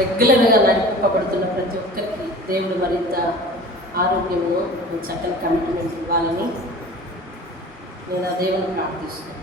రెగ్యులర్గా నడిపింపబడుతున్న ప్రతి ఒక్కరికి దేవుడు మరింత ఆరోగ్యమును చక్కని కమిట్మెంట్ ఇవ్వాలని నేను ఆ దేవుని ప్రార్థిస్తున్నాను.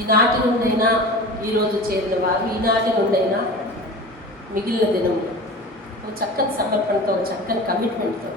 ఈనాటి నుండైనా ఈరోజు చేరిన వారు ఈనాటి నుండైనా మిగిలిన దినం చక్కని సమర్పణతో చక్కని కమిట్మెంట్తో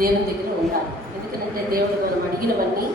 దేవుని దగ్గర ఉండాలి. ఎందుకంటే దేవుడు మనం అడిగినవన్నీ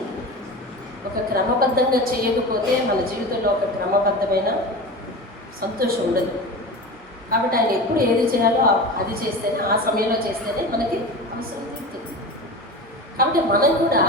ఒక క్రమబద్ధంగా చేయకపోతే మన జీవితంలో ఒక క్రమబద్ధమైన సంతోషం ఉండదు. కాబట్టి ఆయన ఎప్పుడు ఏది చేయాలో అది చేస్తేనే, ఆ సమయంలో చేస్తేనే మనకి అవసరం తీరుతుంది. కాబట్టి మనం కూడా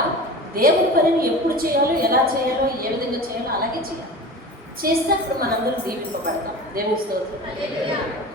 దేవుని పనిని ఎప్పుడు చేయాలో, ఎలా చేయాలో, ఏ విధంగా చేయాలో అలాగే చేయాలి. చేస్తే అప్పుడు మనందరం దీవింపబడతాం. దేవుని స్తోత్రం.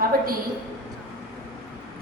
కాబట్టి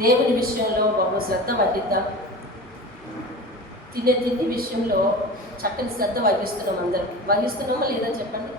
దేవుని విషయంలో బహు శ్రద్ధ వహిద్దాం. తిండి విషయంలో చక్కని శ్రద్ధ వహిస్తున్నాం. అందరం వహిస్తున్నామా లేదా చెప్పండి?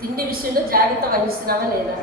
తిండి విషయంలో జాగ్రత్త వహిస్తున్నామా లేదా?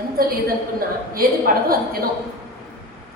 ఎంత లేదనుకున్నా ఏది పడదో అది తినం,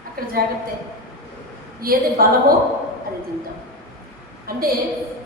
అక్కడ జాగ్రత్త. ఏది బలమో అది తింటాం. అంటే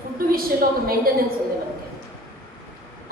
ఫుడ్ విషయంలో ఒక మెయింటెనెన్స్ ఉంది మనకి.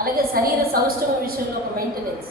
అలాగే శరీర సౌష్ఠవం విషయంలో ఒక మెయింటెనెన్స్,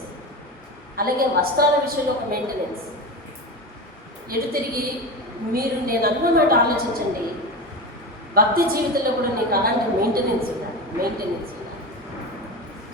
అలాగే వస్త్రాల విషయంలో ఒక మెయింటెనెన్స్. ఎటు తిరిగి మీరు నేను అన్న మాట ఆలోచించండి. భక్తి జీవితంలో కూడా నీకు అలాంటి మెయింటెనెన్స్ ఉండాలి.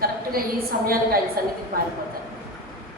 కరెక్ట్గా ఈ సమయానికి ఆయన సన్నిధికి పారిపోతాను.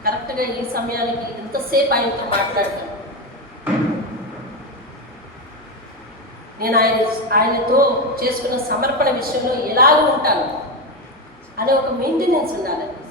కరెక్ట్గా ఈ సమయానికి ఎంతసేపు ఆయనతో మాట్లాడతాను. నేను ఆయనతో చేసుకున్న సమర్పణ విషయంలో ఎలాగ ఉంటాను అనే ఒక మెయింటెనెన్స్ ఉండాలండి.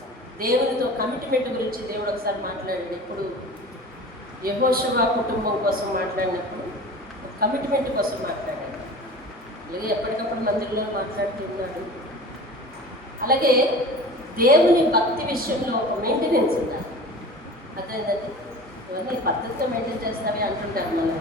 దేవునితో కమిట్మెంట్ గురించి దేవుడు ఒకసారి మాట్లాడాడు. ఎప్పుడు యెహోషువ కుటుంబం కోసం మాట్లాడినప్పుడు కమిట్మెంట్ కోసం మాట్లాడాడు. అలాగే ఎప్పటికప్పుడు మందిరంలో మాట్లాడుతున్నాడు. అలాగే దేవుని భక్తి విషయంలో ఒక మెయింటెనెన్స్ ఉండాలి. అదేంటంటే ఇవన్నీ పద్ధతిగా మెయింటైన్ చేస్తావే అంటుంటారు మనం,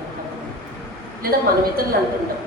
లేదా మనం ఇతరులు అంటుంటాం.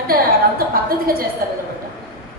అంటే అదంతా పద్ధతిగా చేస్తారనమాట.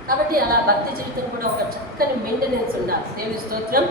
కాబట్టి అలా భక్తి జీవితం కూడా ఒక చక్కని మెయింటెనెన్స్ ఉండాలి. దేవుని స్తోత్రం.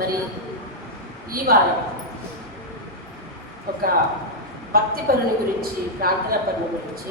మరి ఈ వారం ఒక భక్తి పరుని గురించి, ప్రార్థనా పరుని గురించి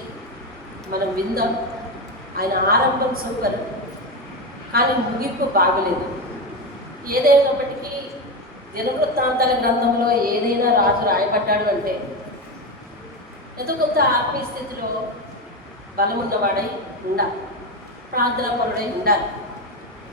మనం విందాం. ఆయన ఆరంభం సూపర్, కానీ ముగింపు బాగలేదు. ఏదైనప్పటికీ దినవృత్తాంతాల గ్రంథంలో ఏదైనా రాజు రాయబడ్డాడు అంటే ఎంతో కొంత ఆత్మీయ స్థితిలో బలమున్నవాడై ఉండాలి, ప్రార్థనా పరుడై ఉండాలి.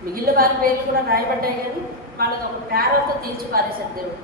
మిగిలిన వారి పేర్లు కూడా రాయబడ్డాయి, కానీ వాళ్ళకి ఒక పేరంతో తీర్చి పారేశారు దేవుడు.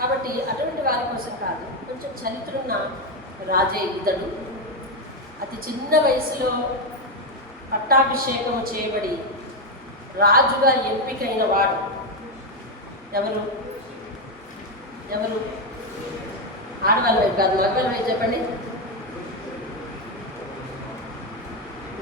కాబట్టి అటువంటి వారి కోసం కాదు, కొంచెం చరిత్రున్న రాజే ఇతడు. అతి చిన్న వయసులో పట్టాభిషేకము చేయబడి రాజుగా ఎంపికైన వాడు ఎవరు? ఆడవాళ్ళ వైపు కాదు, మగవాళ్ళ వైపు చెప్పండి.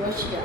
యోషియా.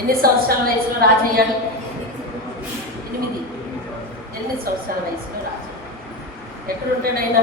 ఎన్ని సంవత్సరాల వయసులో రాజు అయ్యాడు? 8 సంవత్సరాల వయసులో రాజు. ఎక్కడుంటాడు ఆయన?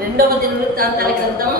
2వ దినవృత్తాంతాల గ్రంథం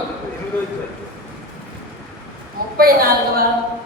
34వ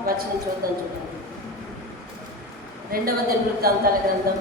వచనం చూద్దాం. చూడండి. 2వ దినవృత్తాంతాల గ్రంథం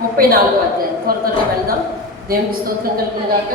34వ అధ్యాయం. త్వరగా వెళ్దాం. దేవునికి స్తోత్రం కలుగునుగాక.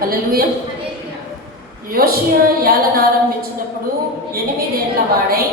హల్లెలూయా. యోషియా ఏలనారంభించినప్పుడు 8 ఏళ్ల వాడై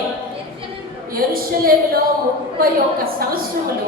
యెరూషలేములో 31 సంవత్సరములు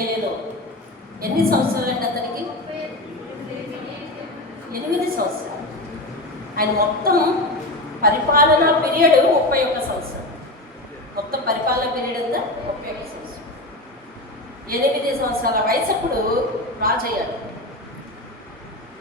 ఏలెను. ఎన్ని సంవత్సరాలు అంటే అతనికి? 8 సంవత్సరాలు. ఆయన మొత్తం పరిపాలనా పీరియడ్ 31 సంవత్సరం. మొత్తం పరిపాలనా పీరియడ్ అంతా 31 సంవత్సరం. 8 సంవత్సరాల వయసప్పుడు రాజయ్యాడు.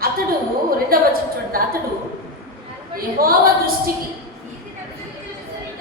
అతడు 2వ వచనం చూడండి. అతడు యెహోవా దృష్టికి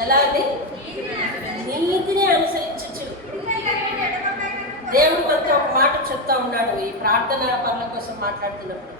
ఎలా అండి? నీతిని అనుసరించచ్చు. దేవుడు మనతో ఒక మాట చెప్తా ఉన్నాడు ఈ ప్రార్థన పనుల కోసం మాట్లాడుతున్నప్పుడు.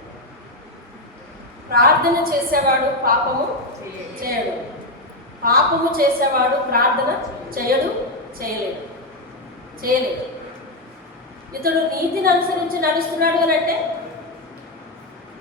ప్రార్థన చేసేవాడు పాపము చేయడు, పాపము చేసేవాడు ప్రార్థన చేయలేడు. ఇతడు నీతిని అనుసరించి నడుస్తున్నాడు అని అంటే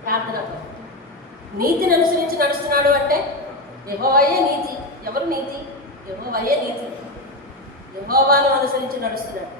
ప్రార్థన. నీతిని అనుసరించి నడుస్తున్నాడు అంటే యెహోవాయే నీతి. ఎవరు నీతి? యెహోవాయే నీతి. యెహోవాను అనుసరించి నడుస్తున్నాడు.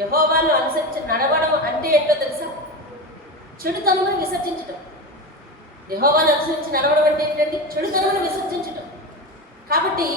యెహోవాను అనుసరించి నడవడం అంటే ఏంటో తెలుసా? చెడుతనమును విసర్జించటం. యెహోవాను అనుసరించి నడవడం అంటే ఏంటండి? చెడుతనమును విసర్జించటం. కాబట్టి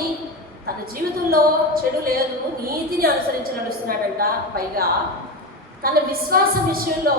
తన జీవితంలో చెడు లేదు, నీతిని అనుసరించి నడుస్తున్నాడంట. పైగా తన విశ్వాస విషయంలో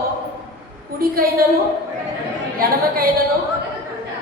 కుడికైనను ఎడమకైనను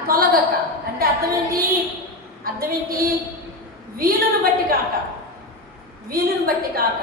తొలగక. అంటే అర్థమేంటి? వీలును బట్టి కాక.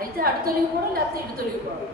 అయితే అటు తొలగిపోవడం, లేకపోతే ఇటు తొలగిపోవడం.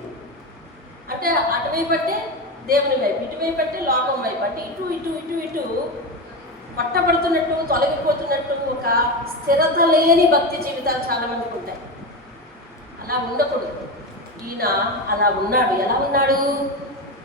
అంటే అటువైపు అంటే దేవుని వైపు, ఇటువైపు అంటే లోకం వైపు. అంటే ఇటు పట్టబడుతున్నట్టు, తొలగిపోతున్నట్టు ఒక స్థిరత లేని భక్తి జీవితాలు చాలా మందికి ఉంటాయి. అలా ఉండకూడదు. ఈయన అలా ఉన్నాడు. ఎలా ఉన్నాడు?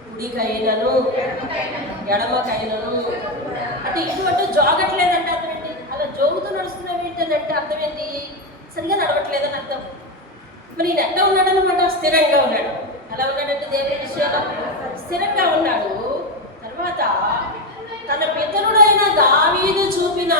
కుడికైనను ఎడమకైనను. అంటే ఇటు జోగట్లేదంటే అర్థం ఏంటి? అలా జోగుతూ నడుస్తున్నావు ఏంటంటే అర్థం ఏంటి? సరిగా నడవట్లేదని అర్థం. మరి ఈయన ఎట్లా ఉన్నాడనమాట? స్థిరంగా ఉన్నాడు. ఎలా ఉన్నాడంటే దేవుని విషయంలో స్థిరంగా ఉన్నాడు. తర్వాత తన పితరుడైన దావీదు చూపిన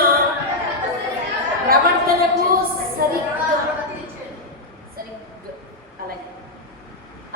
ప్రవర్తనకు సరిగ్గా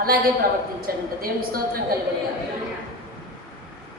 అలాగే ప్రవర్తించాడంట. దేవుని స్తోత్రం కలుగుతుంది.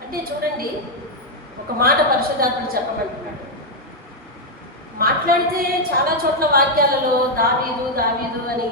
అంటే చూడండి, ఒక మాట పరిశుద్ధాత్ముడు చెప్పమంటున్నాడు. మాట్లాడితే చాలా చోట్ల వాక్యాలలో దావీదు అని.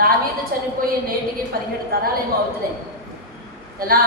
దావీదు చనిపోయి నేటికి 17 తరాలేమో అవుతున్నాయి. ఎలా?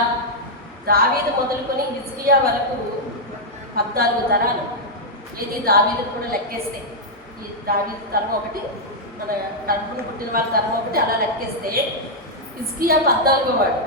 దావీదు మొదలుకొని హిజ్కియా వరకు 14 తరాలు. ఏది? దావీదు కూడా లెక్కేస్తే ఈ దావీదు తరం ఒకటి, మన కడుపును పుట్టిన వాళ్ళ తరం ఒకటి, అలా లెక్కేస్తే హిజ్కియా 14వ వాడు.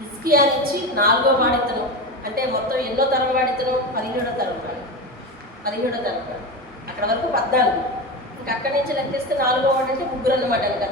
హిజ్కియా నుంచి 4వ వాడు ఇతను. అంటే మొత్తం ఎన్నో తరం వాడు ఇతను? 17వ తరం వాడు. అక్కడ వరకు 14. ఇంకా అక్కడి నుంచి లెక్కేస్తే 4వ వాడు అంటే 3 అన్నమాట. కదా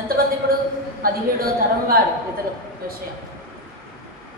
ఎంతమంది ఇప్పుడు? 17వ తరం వాడు ఇతను యోషియా.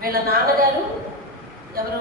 వీళ్ళ నాన్నగారు ఎవరు?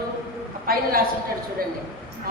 పైన రాసి ఉంటాడు చూడండి,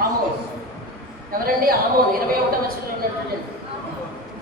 ఆమోను. ఎవరండి? ఆమోను. 21వ వచనంలో ఉన్నాడు చూడండి.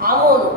ఆమోను.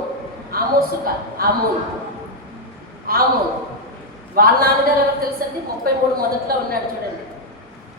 వాళ్ళ నాన్నగారు ఎవరు తెలుసండి? 33 మొదట్లో ఉన్నాడు చూడండి.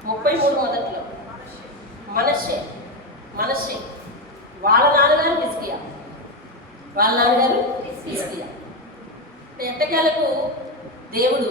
33 మొదట్లో మనష్షే. వాళ్ళ నాన్నగారు హిజ్కియా. ఎట్టకేలకు దేవుడు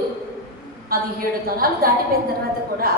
17 తరాలు దాటిపోయిన తర్వాత కూడా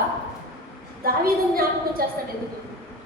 దావీదుని జ్ఞాపకం చేస్తాడు. ఎందుకు?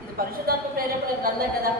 ఇది పరిశుద్ధాత్మ ప్రేరేపణ గ్రంథం కదా.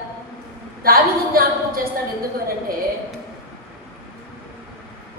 దావీదుని జ్ఞాపకం చేస్తాడు ఎందుకు అంటే,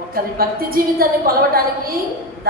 ఒకరి భక్తి జీవితాన్ని కొలవటానికి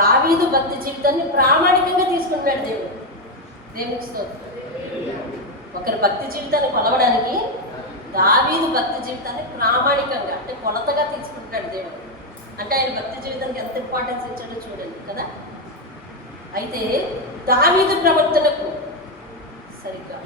దావీదు భక్తి జీవితాన్ని ప్రామాణికంగా తీసుకుంటున్నాడు దేవుడు. దేవునికి స్తోత్రం. ఒకరి భక్తి జీవితాన్ని కొలవడానికి దావీదు భక్తి జీవితాన్ని ప్రామాణికంగా, అంటే కొలతగా తీసుకుంటున్నాడు దేవుడు. అంటే ఆయన భక్తి జీవితానికి ఎంత ఇంపార్టెన్స్ ఇచ్చాడో చూడండి కదా. అయితే దావీదు ప్రవర్తనకు సరిగ్గా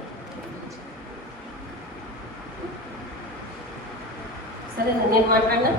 సరే నేను మాట్లాడినా.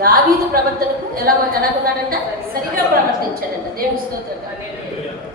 దావీదు ప్రవర్తనకు ఎలాగున్నాడంట? సరిగా ప్రవర్తించాడంట. దేవుని స్తోత్రం.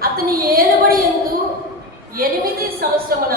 అతని ఏలుబడి యందు 8వ సంవత్సరమున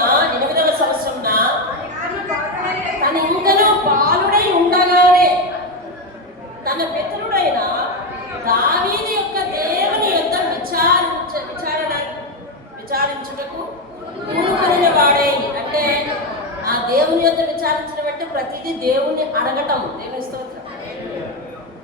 తన ఇంకనూ బాలుడై ఉండగానే తన పితరుడైన దావీదు యొక్క దేవుని యొక్క విచారించుటకు పూనుకొనిన వాడే. అంటే ఆ దేవుని యొక్క విచారించడం అంటే ప్రతిదీ దేవుణ్ణి అడగటం. దేవుని స్తోత్రం.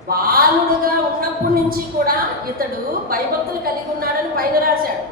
బాలుడుగా ఉన్నప్పటి నుంచి కూడా ఇతడు భయభక్తులు కలిగి ఉన్నాడని పైన రాశాడు.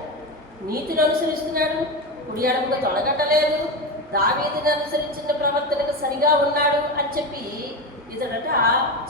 నీతిని అనుసరిస్తున్నాడు, కుడి అడుగుగా తొలగట్టలేదు, దావీదుని అనుసరించిన ప్రవర్తనకు సరిగా ఉన్నాడు అని చెప్పి ఇతడట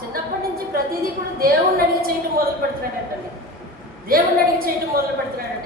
చిన్నప్పటి నుంచి ప్రతిదీ కూడా దేవుణ్ణి అడిగి చేయటం మొదలు పెడుతున్నాడంటండి.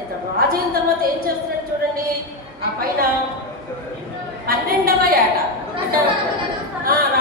ఇతడు రాజు అయిన తర్వాత ఏం చేస్తున్నాడు చూడండి. ఆ పైన 12వ ఏట అంటే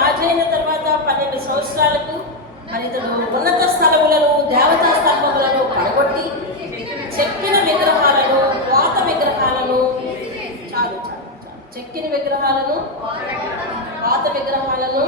రాజు అయిన తర్వాత 12 సంవత్సరాలకు మరి ఇతడు ఉన్నత స్థలములను, దేవతా స్తంభములను పడగొట్టి చెక్కిన విగ్రహాలను, పాత విగ్రహాలను, చెక్కిన విగ్రహాలను, పాత విగ్రహాలను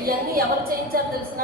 ఇవన్నీ ఎవరు చేయించారు తెలిసిన?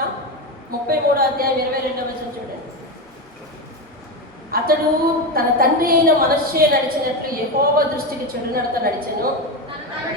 33వ అధ్యాయం 22వ వచనం చూడండి. అతడు తన తండ్రి అయిన మనష్షే నడిచినట్లు యెహోవా దృష్టికి చెడు నడత నడిచెను.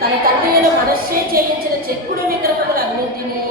తన తండ్రి అయిన మనష్షే చేయించిన చెక్కుడు విగ్రహములన్నింటినీ,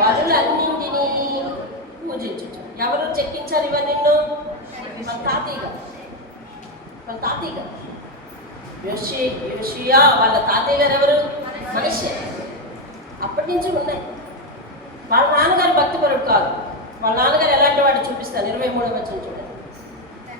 బలులన్నింటినీ పూజించుచు. ఎవరు చెక్కించారు ఇవన్నీ? వాళ్ళ తాతయ్య గారు. యోషియా వాళ్ళ తాతయ్య గారు ఎవరు? మనిషి. అప్పటి నుంచి ఉన్నాయి. వాళ్ళ నాన్నగారు భక్తిపరుడు కాదు. వాళ్ళ నాన్నగారు ఎలాంటి వాడు చూపిస్తారు. 23వ వచనం చూడండి.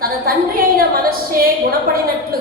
తన తండ్రి అయిన మనష్షే గుణపడినట్లు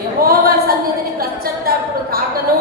యెహోవా సన్నిధిని పశ్చాత్తాపడు కాకను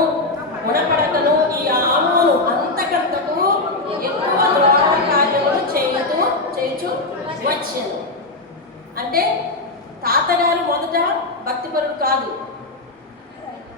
గుణపడకను ఈ ఆమోను అంతకంతకు ఎక్కువ ద్రోహ కార్యములు చేయుచు వచ్చాను. అంటే తాతగారు మొదట భక్తిపరుడు కాదు.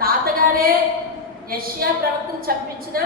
తాతగారే యెషయా ప్రవక్తను చంపించిన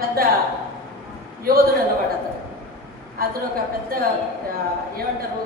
పెద్ద యోధుడు అన్నమాట. అతను ఒక పెద్ద ఏమంటారు,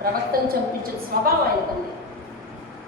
ప్రవక్తను చంపించిన స్వభావం ఆయనకుంది.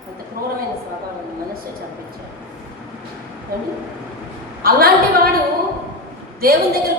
అంత క్రూరమైన స్వభావాన్ని మనస్సే చంపించాడు. అలాంటి వాడు దేవుని దగ్గర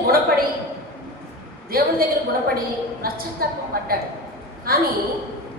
గుణపడి పశ్చాత్తాపం పడ్డాడు. కానీ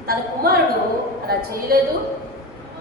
తన కుమారుడు అలా చేయలేదు.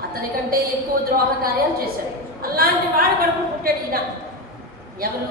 అతని కంటే ఎక్కువ ద్రోహ కార్యాలు చేశాడు. అలాంటి వాడు కడుపు పుట్టాడు ఈయన. ఎవరు?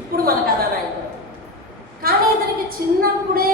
ఇప్పుడు మన కథానాయకుడు. కానీ ఇతనికి చిన్నప్పుడే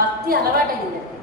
భక్తి అలవాటైందండి.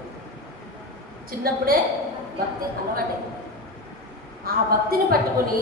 ఆ భక్తిని పట్టుకొని,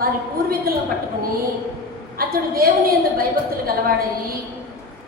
వారి పూర్వీకులను పట్టుకొని అతడు దేవుని యందు భయభక్తులు గలవాడయి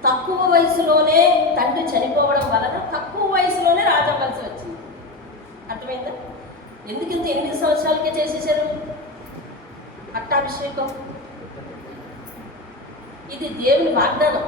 తక్కువ వయసులోనే తండ్రి చనిపోవడం వలన తక్కువ వయసులోనే రాజవ్వాల్సి వచ్చింది. అర్థమైందా? ఎందుకంత 8 సంవత్సరాలకే చేసేసారు పట్టాభిషేకం. ఇది దేవుని వాగ్దానం.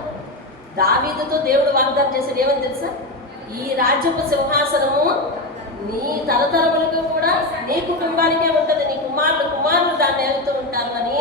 దావీదుతో దేవుడు వాగ్దానం చేశాడు. ఏమని తెలుసా? ఈ రాజ్యపు సింహాసనము నీ తరతరములకు కూడా నీ కుటుంబానికే ఉంటుంది, నీ కుమారులు దాన్ని ఏలుతూ ఉంటారు అని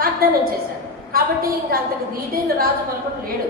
వాగ్దానం చేశాడు. కాబట్టి ఇంకా అంతకు దీటైన రాజు మరొకటి లేడు.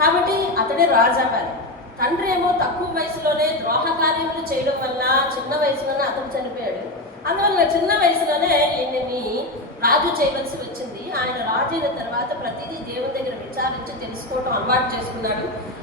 కాబట్టి అతడే రాజు అవ్వాలి. తండ్రి ఏమో తక్కువ వయసులోనే ద్రోహ కార్యములు చేయడం వల్ల చిన్న వయసులోనే అతను చనిపోయాడు. అందువల్ల చిన్న వయసులోనే ఈయనని రాజు చేయవలసి వచ్చింది. ఆయన రాజు అయిన తర్వాత ప్రతిదీ దేవుని దగ్గర విచారించి తెలుసుకోవడం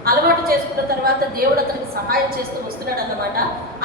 అలవాటు చేసుకున్న తర్వాత దేవుడు అతనికి సహాయం చేస్తూ వస్తున్నాడు అన్నమాట.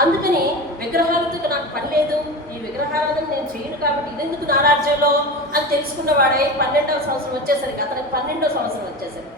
అందుకని విగ్రహాలతో నాకు పని లేదు, ఈ విగ్రహాలను నేను చేయను, కాబట్టి ఇదెందుకు నా రాజ్యంలో అని తెలుసుకున్నవాడే 12వ సంవత్సరం వచ్చేసరికి, అతనికి 12వ సంవత్సరం వచ్చేసరికి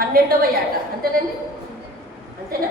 12వ ఏట అంతేనండి, అంతేనా?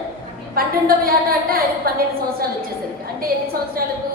12వ ఏట అంటే ఆయనకు 12 సంవత్సరాలు వచ్చేసరికి, అంటే ఎన్ని సంవత్సరాలకు?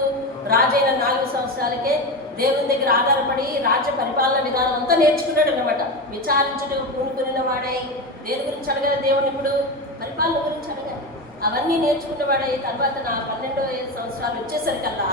రాజైన 4 సంవత్సరాలకే దేవుని దగ్గర ఆధారపడి రాజ్య పరిపాలన విధానం అంతా నేర్చుకున్నాడు అన్నమాట. విచారించడం పూనుకున్న వాడై దేని గురించి అడగాలి? దేవుని ఇప్పుడు పరిపాలన గురించి అడగాలి. అవన్నీ నేర్చుకున్నవాడై తర్వాత నా 12వ సంవత్సరాలు వచ్చేసరికల్లా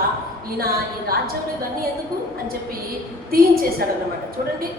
ఈయన ఈ రాజ్యంలో ఇవన్నీ ఎందుకు అని చెప్పి తీయించేశాడు అన్నమాట. చూడండి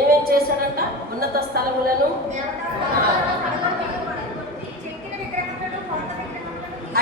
ఏమేం చేశాడంట? ఉన్నత స్థలములను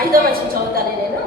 5వ వచనం చదువుతాను నేను.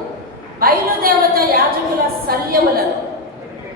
బయలుదేవత యాజకుల శల్యములను,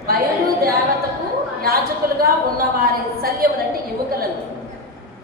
బయలుదేవతకు యాజకులుగా ఉన్నవారి శల్యములు అంటే ఎముకలను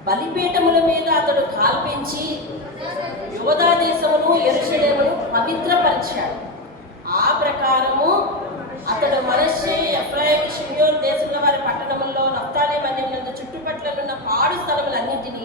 బలిపీఠముల మీద అతడు కాల్పించి యోధా దేశమును యెరూషలేమును పవిత్రపరిచాడు. ఆ ప్రకారము అతడు మనష్షే, ఎఫ్రాయిము, షిమ్యోను దేశంలో వారి పట్టణముల్లో నఫ్తాలి మన్యములందు చుట్టుపట్లనున్న పాడు స్థలములన్నింటినీ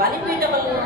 బలిపీఠములను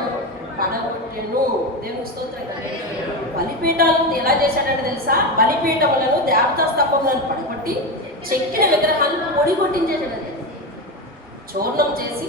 పడగొట్టెను. దేవుని స్తోత్రం. బలిపీఠాలను ఎలా చేశాడంటే తెలుసా? బలిపీఠములను దేవతా స్తంభములను పడగొట్టి చెక్కిన విగ్రహాలను పొడిగొట్టించేసాడండి. చూర్ణం చేసి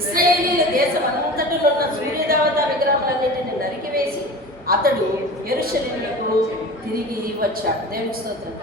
ఇశ్రాయేలీయుల దేశం అంతటిలో ఉన్న సూర్యదేవత విగ్రహములన్నింటినీ నరికివేసి అతడు యెరూషలేముకు తిరిగి వచ్చాడు. దేవుని స్తోత్రం.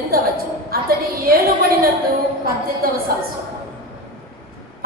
ఎంత వచ్చు? అతడి ఏలుబడినందు 18వ సంవత్సరం.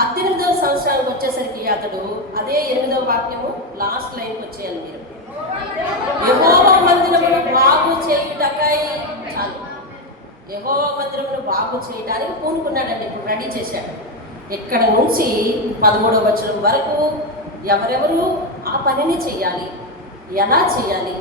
18వ సంవత్సరానికి వచ్చేసరికి అతడు అదే 8వ వాక్యము లాస్ట్ లైన్కి వచ్చేయాలి మీరు. యెహోవా మందిరమును బాగు చేయుటకై, చాలు, యెహోవా మందిరమును బాగు చేయడానికి పూనుకున్నాడండి. ఇప్పుడు రెడీ చేశాడు. ఇక్కడ నుంచి 13వ వచనం వరకు ఎవరెవరు ఆ పనిని చేయాలి, ఎలా చేయాలి,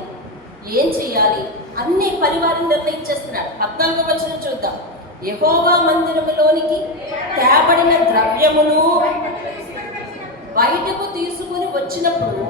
ఏం చేయాలి అన్ని పరివారం నిర్ణయించేస్తున్నాడు. 14వ వచనం చూద్దాం. యెహోవా మందిరములోనికి తేబడిన ద్రవ్యమును బయటకు తీసుకుని వచ్చినప్పుడు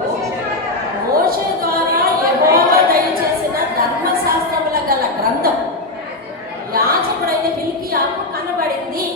మోషే ద్వారా యెహోవా దయచేసిన ధర్మశాస్త్రముల గల గ్రంథం యాజకుడైన హిల్కీయాకు కనబడింది.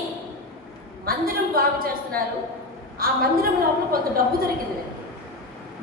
మందిరం బాగు చేస్తున్నారు. ఆ మందిరం లోపల కొంత డబ్బు దొరికింది.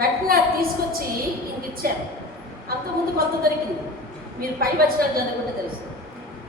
వెంటనే తీసుకొచ్చి ఇంకిచ్చారు. అంతకుముందు కొంత దొరికింది. మీరు పై వచనాలు చదువుకుంటే తెలుస్తుంది.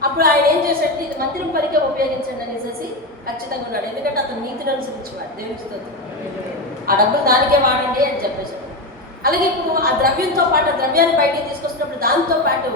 అప్పుడు ఆయన ఏం చేశాడంటే ఇది మందిరం పనికే ఉపయోగించండి అనేసి ఖచ్చితంగా ఉన్నాడు. ఎందుకంటే అతను నీతిని అనుసరించేవాడు. దేవుని స్తోత్రం. ఆ డబ్బులు దానికే వాడండి అని చెప్పేశాడు. అలాగే ఇప్పుడు ఆ ద్రవ్యంతో పాటు, ద్రవ్యాన్ని బయటికి తీసుకొస్తున్నప్పుడు దాంతో పాటు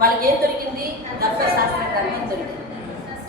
వాళ్ళకి ఏం దొరికింది? ధర్మశాస్త్ర గ్రంథం దొరికింది.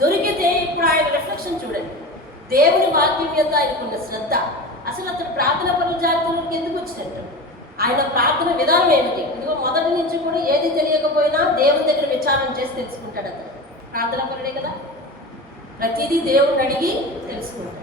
దొరికితే ఇప్పుడు ఆయన రిఫ్లెక్షన్ చూడండి. దేవుని వాక్యం యొక్క ఆయనకున్న శ్రద్ధ, అసలు అతను ప్రార్థన పనుల జాగ్రత్తలోకి ఎందుకు వచ్చినట్టు, ఆయన ప్రార్థన విధానం ఏమిటి? ఇదిగో మొదటి నుంచి కూడా ఏది తెలియకపోయినా దేవుని దగ్గర విచారణ చేసి తెలుసుకుంటాడు. అతను ప్రార్థన పనుడే కదా, ప్రతిదీ దేవుడిని అడిగి తెలుసుకుంటాడు.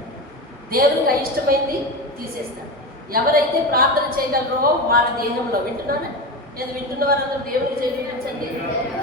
దేవునికి అయిష్టమైంది తీసేస్తాడు. ఎవరైతే ప్రార్థన చేయగలరో వాళ్ళ దేహంలో, వింటున్నారా? ఏది వింటున్న వారందరూ దేవునికి చేయి చూపించండి,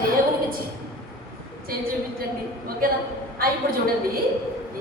దేవునికి చేయి చూపించండి, ఓకేనా? ఇప్పుడు చూడండి,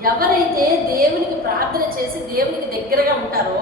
ఎవరైతే దేవునికి ప్రార్థన చేసి దేవునికి దగ్గరగా ఉంటారో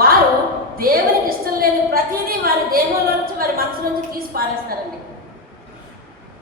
వారు దేవునికి ఇష్టం లేని ప్రతిదీ వారి దేహంలో నుంచి, వారి మనసు నుంచి తీసి పారేస్తారండి.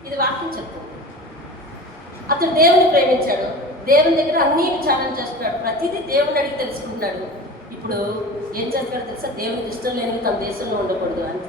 ఇది వాక్యం చెప్తుంది. అతను దేవుని ప్రేమించాడు, దేవుని దగ్గర అన్నీ విచారణ చేస్తున్నాడు, ప్రతిదీ దేవుని అడిగి తెలుసుకుంటున్నాడు. ఇప్పుడు ఏం చేస్తాడో తెలుసా? దేవునికి ఇష్టం లేని తన దేశంలో ఉండకూడదు అని.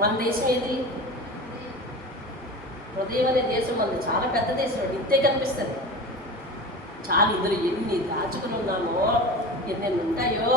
మన దేశం ఏది? హృదయం అనే దేశం మనది చాలా పెద్ద దేశం, ఇంతే కనిపిస్తుంది. చాలా ఇందులో ఎన్ని దాచుకుని ఉన్నామో, ఎన్నెన్ని ఉంటాయో,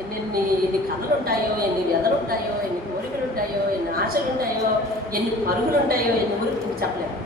ఎన్ని కథలు ఉంటాయో, ఎన్ని వ్యధలు ఉంటాయో, ఎన్ని కోరికలు ఉంటాయో, ఎన్ని ఆశలు ఉంటాయో, ఎన్ని పరుగులు ఉంటాయో, ఎన్ని ఊరికి చెప్పలేము.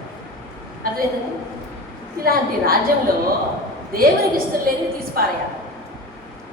అర్థమైందండి? ఇలాంటి రాజ్యంలో దేవునికి ఇష్టం లేని తీసిపారేయాలి.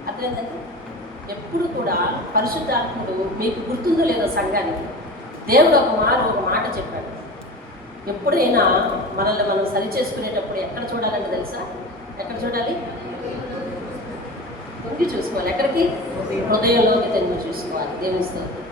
అర్థమైందండి? ఎప్పుడు కూడా పరిశుద్ధాత్ముడు, మీకు గుర్తుందో లేదో సంఘానికి, దేవుడు ఒక మాట చెప్పాడు. ఎప్పుడైనా మనల్ని మనం సరి చేసుకునేటప్పుడు ఎక్కడ చూడాలంటే తెలుసా? ఎక్కడ చూడాలి? తొంగి చూసుకోవాలి. ఎక్కడికి? హృదయంలోకి తొంగి చూసుకోవాలి. దేవుని స్తోత్రం.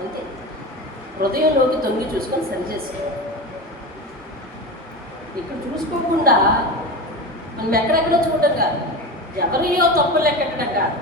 అంతే, హృదయంలోకి తొంగి చూసుకొని సరి చేసుకోవాలి. ఇక్కడ చూసుకోకుండా మనం ఎక్కడెక్కడో చూడటం కాదు, ఎవరియో తప్పులు ఎక్కడం కాదు.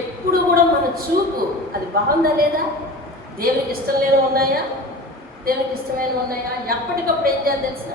ఎప్పుడు కూడా మన చూపు అది బాగుందా లేదా, దేవునికి ఇష్టం లేని ఉన్నాయా, దేవునికి ఇష్టమైన ఉన్నాయా, ఎప్పటికప్పుడు ఏం చేయాలి తెలిసిన?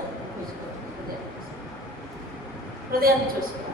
హృదయాన్ని చూసుకోవాలి.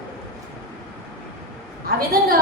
ఆ విధంగా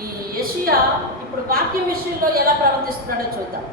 ఈ యెషయా ఇప్పుడు వాక్యం విషయంలో ఎలా ప్రవర్తిస్తున్నాడో చూద్దాం.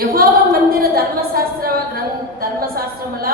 యెహోవా మందిర ధర్మశాస్త్రముల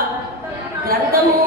గ్రంథము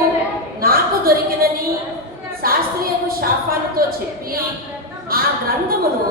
నాకు దొరికినని శాస్త్రియకు షాఫానుతో చెప్పి ఆ గ్రంథమును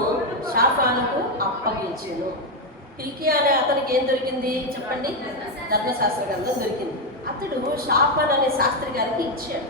షాఫానుకు అప్పగించెను. హిల్కియా అనే అతనికి ఏం దొరికింది చెప్పండి? ధర్మశాస్త్ర గ్రంథం దొరికింది. అతడు షాఫాన్ అనే శాస్త్రి గారికి ఇచ్చాడు.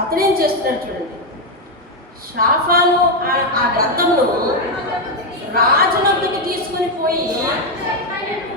అతడేం చేస్తున్నాడు చూడండి. షాఫాను ఆ గ్రంథమును రాజునొద్దకు తీసుకుని పోయి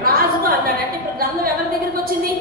రాజుతో అన్నాడు. అంటే ఇప్పుడు గ్రంథం ఎవరి దగ్గరికి వచ్చింది?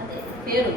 అదే పేరు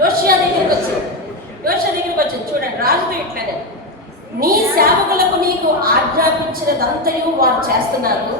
యోషియా దగ్గరికి వచ్చింది. యోషియా దగ్గరికి వచ్చింది. చూడండి, రాజుతో ఇట్లానే, నీ సేవకులకు నీకు ఆజ్ఞాపించినదంతయు వారు చేస్తున్నారు.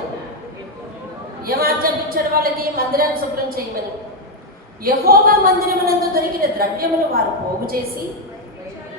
ఏం ఆజ్ఞాపించాడు వాళ్ళకి? మందిరాన్ని శుభ్రం చేయమని. యెహోవా మందిరమునందు దొరికిన ద్రవ్యములు వారు పోగు చేసి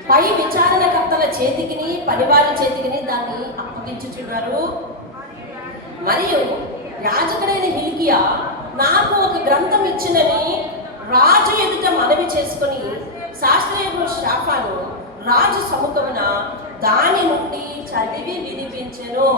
పై విచారణకర్తల చేతికిని పనివారి చేతికిని దాన్ని అప్పగించుచున్నారు. మరియు యాజకుడైన హిల్కియా నాకు ఒక గ్రంథం ఇచ్చినని రాజు ఎదుట మనవి చేసుకుని శాస్త్రీయ షాఫాను రాజు సముఖమున దాని నుండి చదివి వినిపించెను.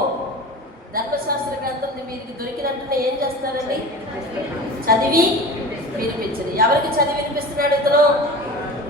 ధర్మశాస్త్ర గ్రంథం వీరికి దొరికినట్టునే ఏం చేస్తారండి? చదివి వినిపించదు. ఎవరికి చదివి వినిపిస్తున్నాడు? ఇతను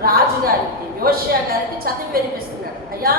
రాజుగారికి, యోషియా గారికి చదివి వినిపిస్తున్నాడు. అయ్యా,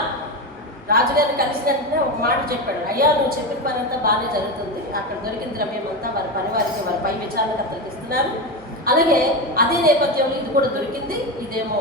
రాజుగారిని కలిసిన వెంటనే ఒక మాట చెప్పాడు. అయ్యా, నువ్వు చెప్పిన పని అంతా బాగానే జరుగుతుంది, అక్కడ దొరికిన ద్రవ్యం అంతా వారి పని వారికి, వారి పై విచారణకర్తలకు ఇస్తున్నారు. అలాగే అదే నేపథ్యంలో ఇది కూడా దొరికింది, ఇదేమో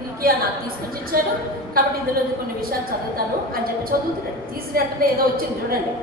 హిల్కియా నాకు తీసుకొచ్చి ఇచ్చాడు, కాబట్టి ఇందులో కొన్ని విషయాలు చదువుతాను అని చెప్పి చదువుతున్నాడు. తీసినట్టునే ఏదో వచ్చింది చూడండి.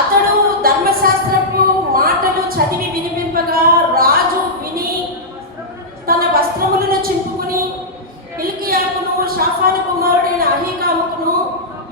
అతడు ధర్మశాస్త్రపు మాటలు చదివి వినిపింపగా రాజు విని తన వస్త్రములను చింపుకుని హిల్కియాకును, షాఫాను కుమారుడైన అహీకాముకును,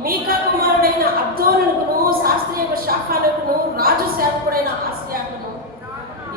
మీకా కుమారుడైన అబ్దోనుకును, శాస్త్రీయ షాఫానుకును, రాజు సేవకుడైన ఆసియాకును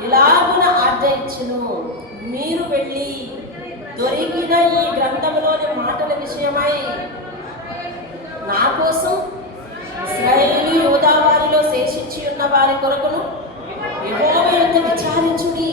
ఇలాగున ఆజ్ఞ ఇచ్చెను, మీరు వెళ్ళి దొరికిన ఈ గ్రంథంలోని మాటల విషయమై నా కోసం ఇశ్రాయేలు యూదా వారిలో శేషించి ఉన్న వారి కొరకును యెహోవా యొద్ద విచారించుడి.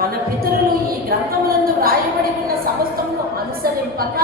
మన పితరులు ఈ గ్రంథములందు వ్రాయబడి ఉన్న సమస్తమును అనుసరింపక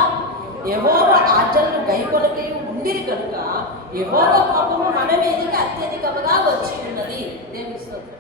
యెహోవా ఆజ్ఞలను గైకొనకి ఉండిరి కనుక యెహోవా కోపము మన మీదకి అత్యధికముగా వచ్చి ఉన్నది. దేవుని స్తోత్రం.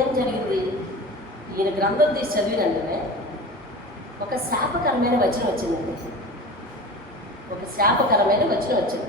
ఏం జరిగింది? ఈయన గ్రంథం తీసి చదివినంటనే ఒక శాపకరమైన వచనం వచ్చిందండి. ఒక శాపకరమైన వచనం వచ్చింది.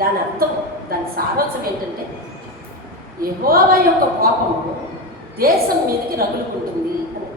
దాని అర్థం, దాని సారాంశం ఏంటంటే, యెహోవా యొక్క కోపము దేశం మీదకి రగులుకుంటుంది అని.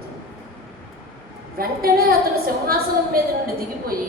వెంటనే అతను సింహాసనం మీద నుండి దిగిపోయి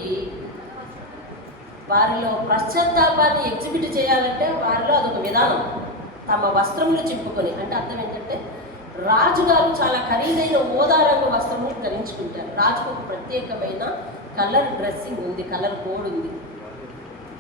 వారిలో పశ్చాత్తాపాన్ని ఎగ్జిబిట్ చేయాలంటే వారిలో అదొక విధానం. తమ వస్త్రములు చింపుకొని, అంటే అర్థం ఏంటంటే, రాజుగారు చాలా ఖరీదైన ఊదా రంగు వస్త్రములు ధరించుకుంటారు. రాజుకు ఒక ప్రత్యేకమైన కలర్ డ్రెస్సింగ్ ఉంది, కలర్ కోడ్ ఉంది.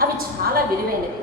అవి చాలా విలువైనవి.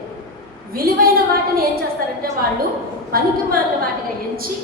విలువైన వాటిని ఏం చేస్తారంటే వాళ్ళు పనికి మాలిన వాటిగా ఎంచి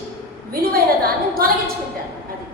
విలువైన దాన్ని తొలగించుకుంటారు. అది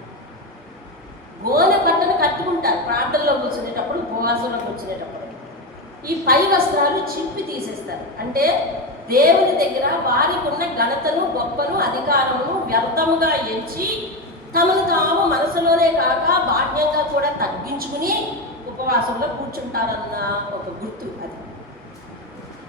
గోనె బట్టను కట్టుకుంటారు ప్రార్థనలో కూర్చునేటప్పుడు, ఉపవాసంలో కూర్చునేటప్పుడు. ఈ పై వస్త్రాలు చింపి తీసేస్తారు. అంటే దేవుని దగ్గర వారికి ఉన్న ఘనతను, గొప్పను, అధికారమును వ్యర్థముగా ఎంచి తమను తాము మనసులోనే కాక బాహ్యంగా కూడా తగ్గించుకుని ఉపవాసంలో కూర్చుంటారన్న ఒక గుర్తు అది.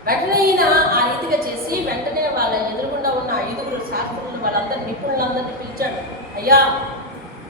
వెంటనే ఈయన ఆ రీతిగా చేసి వెంటనే వాళ్ళ ఎదురుగుండా ఉన్న 5 శాస్త్రులు వాళ్ళందరినీ, నిపుణులందరినీ పిలిచాడు. అయ్యా,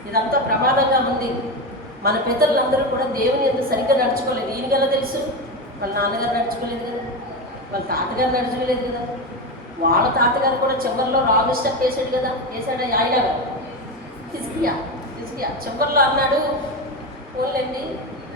ఇదంతా ప్రమాదంగా ఉంది. మన పితరులందరూ కూడా దేవుని ఎందుకు సరిగ్గా నడుచుకోలేదు. ఈయనకెలా తెలుసు? వాళ్ళ నాన్నగారు నడుచుకోలేదు కదా, వాళ్ళ తాతగారు నడుచుకోలేదు కదా, వాళ్ళ తాతగారు కూడా చివరిలో రాంగ్ స్టెప్ వేసాడు కదా. వేసాడు ఆయన హిజ్కియా చివరిలో అన్నాడు, పోలేండి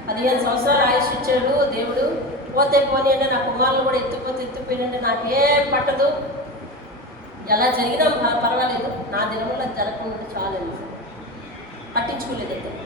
15 సంవత్సరాలు ఆయుష్ ఇచ్చాడు దేవుడు, పోతే పోనీ అంటే నా కుమారులు కూడా ఎత్తుకుపోయినంటే నాకేం పట్టదు, ఎలా జరిగినా పర్వాలేదు, నా దినంలో జరగకుండా చాలండి. పట్టించుకోలేదు ఇతను.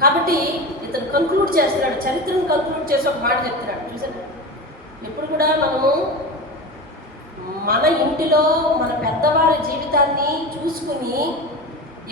కాబట్టి ఇతను కంక్లూడ్ చేస్తున్నాడు, చరిత్రను కంక్లూడ్ చేసి ఒక మాట చెప్తున్నాడు. చూసారు, ఎప్పుడు కూడా మనము మన ఇంటిలో మన పెద్దవారి జీవితాన్ని చూసుకుని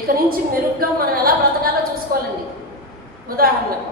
ఇక నుంచి మెరుగ్గా మనం ఎలా బ్రతకాలో చూసుకోవాలండి. ఉదాహరణకు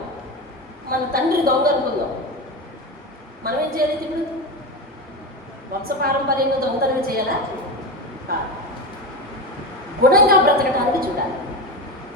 మన తండ్రి దొంగ అనుకుందాం, మనం ఏం చేయాలి? ఇప్పుడు వంశపారంపర్యంగా దొంగతనం చేయాలా? గుణంగా బ్రతకడానికి చూడాలి.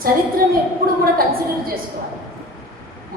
చరిత్రను ఎప్పుడు కూడా కన్సిడర్ చేసుకోవాలి.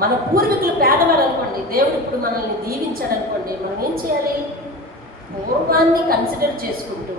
మన పూర్వీకులు పేదవాళ్ళు అనుకోండి, దేవుడు ఇప్పుడు మనల్ని దీవించాడు అనుకోండి, మనం ఏం చేయాలి? పూర్వాన్ని కన్సిడర్ చేసుకుంటూ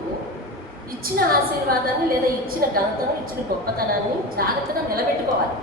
ఇచ్చిన ఆశీర్వాదాన్ని లేదా ఇచ్చిన ఘనతను, ఇచ్చిన గొప్పతనాన్ని జాగ్రత్తగా నిలబెట్టుకోవాలి.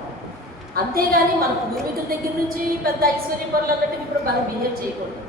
అంతేగాని మన పూర్వీకుల దగ్గర నుంచి పెద్ద ఐశ్వర్య పనులు అన్నట్టు ఇప్పుడు మనం బిహేవ్ చేయకూడదు.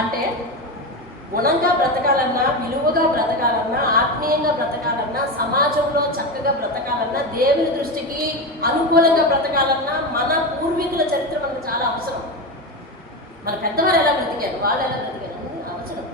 అంటే గుణంగా బ్రతకాలన్నా, విలువగా బ్రతకాలన్నా, ఆత్మీయంగా బ్రతకాలన్నా, సమాజంలో చక్కగా బ్రతకాలన్నా, దేవుని దృష్టికి అనుకూలంగా బ్రతకాలన్నా మన పూర్వీకుల చరిత్ర మనకు చాలా అవసరం. మన పెద్దవారు ఎలా బ్రతికారు, వాళ్ళు ఎలా బ్రతికారు అవసరం.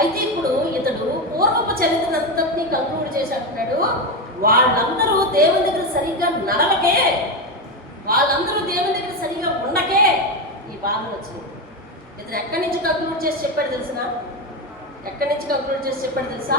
అయితే ఇప్పుడు ఇతడు పూర్వపు చరిత్రనంతటినీ కంక్లూడ్ చేసి అంటున్నాడు, వాళ్ళందరూ దేవుని దగ్గర సరిగ్గా నడవకే, వాళ్ళందరూ దేవుని దగ్గర సరిగ్గా ఉండకే ఈ బాధలు వచ్చింది. ఇతను ఎక్కడి నుంచి కంక్లూడ్ చేసి చెప్పాడు తెలుసా? ఎక్కడి నుంచి కంక్లూడ్ చేసి చెప్పాడు తెలుసా?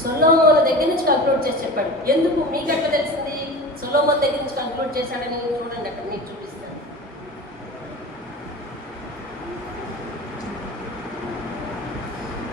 సొలొమోను దగ్గర నుంచి కంక్లూడ్ చేసి చెప్పాడు. ఎందుకు మీకు ఎట్లా తెలిసింది సొలొమోను దగ్గర నుంచి కంక్లూడ్ చేశాడని? చూడండి, అక్కడ మీకు చూపిస్తాను.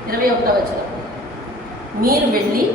21వ వచనం, మీరు వెళ్ళి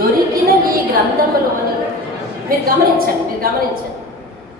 దొరికిన ఈ గ్రంథములోని, మీరు గమనించండి,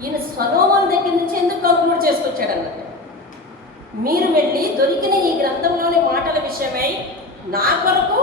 ఈయన సొలొమోను దగ్గర నుంచి ఎందుకు కంక్లూడ్ చేసుకొచ్చాడు అన్నట్టు. మీరు వెళ్ళి దొరికిన ఈ గ్రంథంలోని మాటల విషయమై నా కొరకు,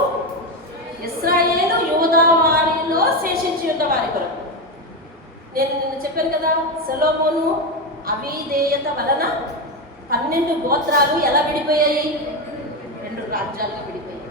ఇశ్రాయేలు యూదా వారిలో శేషించి ఉన్న వారి కొరకు. నేను నిన్న చెప్పాను కదా, సొలొమోను అవిధేయత వలన 12 గోత్రాలు ఎలా విడిపోయాయి? 2 రాజ్యాలుగా విడిపోయాయి,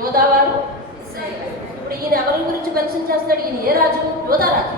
యూదా వారు, ఇశ్రాయేలు. ఇప్పుడు ఈయన ఎవరి గురించి మెన్షన్ చేస్తున్నాడు? ఈయన ఏ రాజు? యూదా రాజు.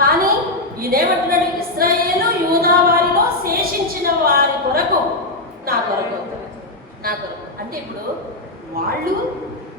కానీ ఈయనేమంటున్నాడు? ఇశ్రాయేలు యూదా వారిలో శేషించిన వారి కొరకు, నా కొరకు. అంటే ఇప్పుడు వాళ్ళు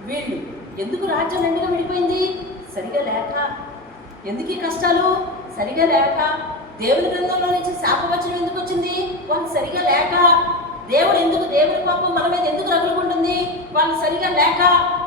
వీళ్ళు ఎందుకు రాజ్యం 2గా విడిపోయింది? సరిగా లేక. ఎందుకు ఈ కష్టాలు? సరిగా లేక. దేవుని గ్రంథంలో నుంచి శాపవచనం ఎందుకు వచ్చింది? వాళ్ళు సరిగా లేక. దేవుని కోపం మన మీద ఎందుకు రగులుకుంటుంది? వాళ్ళు సరిగా లేక.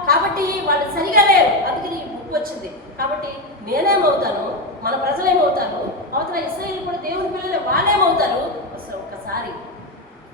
కాబట్టి వాళ్ళు సరిగా లేరు, అందుకని ఈ ముప్పు వచ్చింది. కాబట్టి నేనేమవుతాను, మన ప్రజలేమవుతారు, అవతల ఇశ్రాయేలు కూడా దేవుని పిల్లలే, వాళ్ళేమవుతారు? అసలు ఒక్కసారి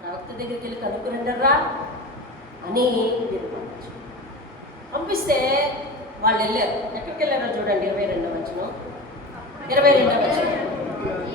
ప్రవక్త దగ్గరికి వెళ్ళి కనుక్కురండర్రా అని పంపిస్తే వాళ్ళు వెళ్ళారు. ఎక్కడికి వెళ్ళారో చూడండి, 22వ వచనం.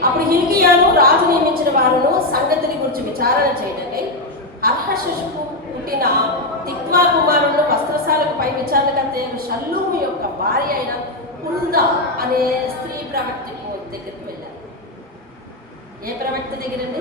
అప్పుడు హిల్కీయాను రాజు నియమించిన వారును సంగతిని గురించి విచారణ చేయడానికి అర్హషుకు పుట్టిన తిక్వా కుమారుడు వస్త్రశాలకు పై విచారణకర్త షల్లూము యొక్క భార్య అయిన హుల్దా అనే స్త్రీ ప్రవక్త దగ్గరికి వెళ్ళారు. ఏ ప్రవక్త దగ్గరండి?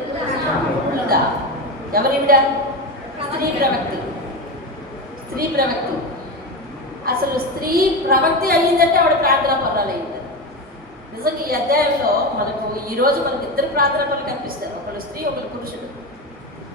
హుల్దా. ఎవరివిడ? స్త్రీ ప్రవక్తి. స్త్రీ ప్రవక్తి. అసలు స్త్రీ ప్రవక్తి అయ్యిందంటే ఆవిడ ప్రార్థనా పర్వాలు అయ్యింది. నిజంగా ఈ అధ్యాయంలో ఈరోజు మనకు ఇద్దరు ప్రార్థనా పనులు కనిపిస్తారు, ఒకళ్ళు స్త్రీ ఒకళ్ళు పురుషుడు.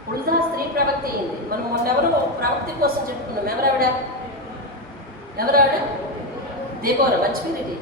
హుల్దా స్త్రీ ప్రవక్తి అయింది. మనం మొన్నెవరు ప్రవక్తి కోసం చెప్పుకున్నాం. ఎవరావిడ? దేబోరా. మర్చిపోయింది.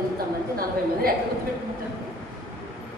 ఎంతమంది 40 మందిని ఎక్కడ గుర్తుపెట్టుకుంటారు?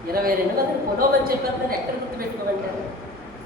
22 మందిని పొడవమని చెప్పారు, నేను ఎక్కడ గుర్తుపెట్టుకోమంటారు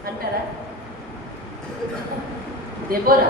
అంటారా? దేబోరా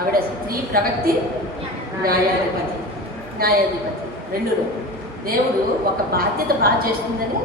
ఆవిడ స్త్రీ ప్రవక్తి, న్యాయాధిపతి రెండులో. దేవుడు ఒక బాధ్యత బాగా చేస్తుందని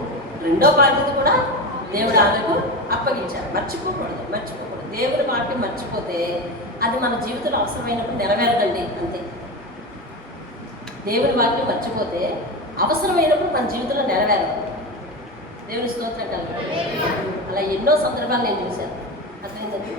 రెండో బాధ్యత కూడా దేవుడు ఆమెకు అప్పగించారు. మర్చిపోకూడదు. దేవుని మాట మర్చిపోతే అది మన జీవితంలో అవసరమైనప్పుడు నెరవేరదండి, అంతే. దేవుని వాక్యం మర్చిపోతే అవసరమైనప్పుడు మన జీవితంలో నెరవేరదు. దేవుని స్తోత్రం కలుగుతుంది. అలా ఎన్నో సందర్భాలు నేను చూశాను. అర్థమైందండి.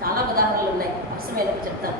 చాలా ఉదాహరణలు ఉన్నాయి, అవసరమైనప్పుడు చెప్తాను.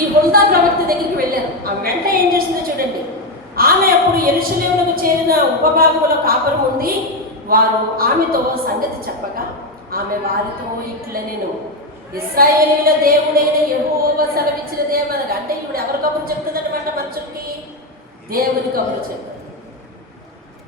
ఈ హుల్దా ప్రవక్తి దగ్గరికి వెళ్ళారు. ఆ వెంట ఏం చేసిందో చూడండి. ఆమె అప్పుడు యెరూషలేమునకు చేరిన ఉపభాగంలో కాపురం ఉంది. వారు ఆమెతో సంగతి చెప్పగా ఆమె వారితో ఇట్లనెను, ఇశ్రాయేలీయుల దేవుడైన యెహోవా సెలవిచ్చినదేమనగా. అంటే ఈవిడ ఎవరి కబురు చెప్తుందన్నమాట? మనుషులకి దేవుని కబురు చెప్తారు.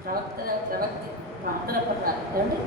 ప్రవక్తి ప్రార్థన పడ్డారు ఏమంటే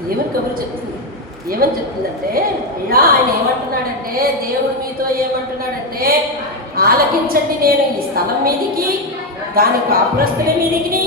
దేవుని కబురు చెప్తుంది. ఏమని చెప్తుందంటే, అయ్యా ఆయన ఏమంటున్నాడంటే, దేవుడు మీతో ఏమంటున్నాడంటే, ఆలకించండి, నేను ఈ స్థలం మీదికి దాని కాపురస్తుల మీదికి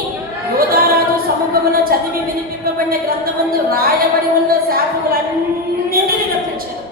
యోధారాజు సముఖమున చదివి వినిపింపబడిన గ్రంథమందు రాయబడి ఉన్న శాపములన్నింటినీ రప్పించాను.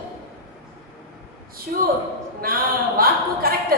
షూర్, నా వాక్కు కరెక్ట్,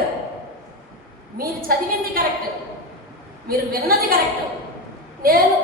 మీరు చదివింది కరెక్ట్, మీరు విన్నది కరెక్ట్, నేను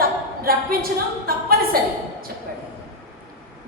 రప్పించడం తప్పనిసరి చెప్పాడు.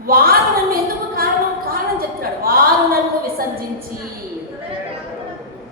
వారు నన్ను ఎందుకు కారణం చెప్తున్నాడు. వారు నన్ను విసర్జించి,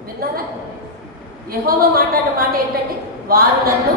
విన్నారా? యెహోవా మాట్లాడిన మాట ఏంటంటే, వారు నన్ను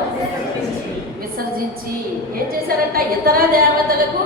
విసర్జించి ఏం చేశారంట? ఇతర దేవతలకు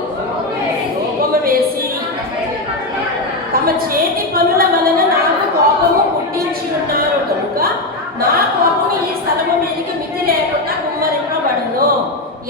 కోపము వేసి తమ చేతి పనుల వలన నాకు కోపము పుట్టించి ఉన్నారు కనుక నా కోపము ఈ స్థలము మీదకి మితి లేకుండా కుమ్మరింపబడును.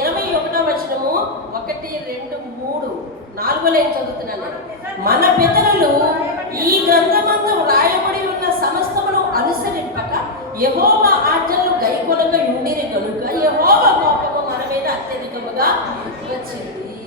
21వ వచనము 1, 2, 3, 4 లైన్ చదువుతున్నాను. మన పితరులు ఈ గ్రంథమందు రాయబడి ఉన్న సమస్తమును అనుసరింపక యెహోవా ఆజ్ఞలు గైకొనక ఉండిరి కనుక యెహోవా కోపము మన మీద అత్యధికముగా వచ్చింది.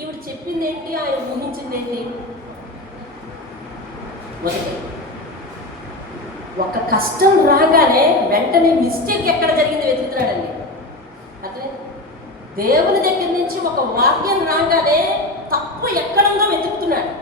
ఈవిడ చెప్పింది ఏంటి? ఆయన ఊహించింది ఏంటి? ఒక కష్టం రాగానే వెంటనే మిస్టేక్ ఎక్కడ జరిగింది వెతుకుతున్నాడండి. అదే దేవుని దగ్గర నుంచి ఒక వాక్యం రాగానే తప్పు ఎక్కడుందో వెతుకుతున్నాడు.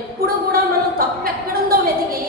ఎప్పుడు కూడా మనం తప్పు ఎక్కడుందో వెతికి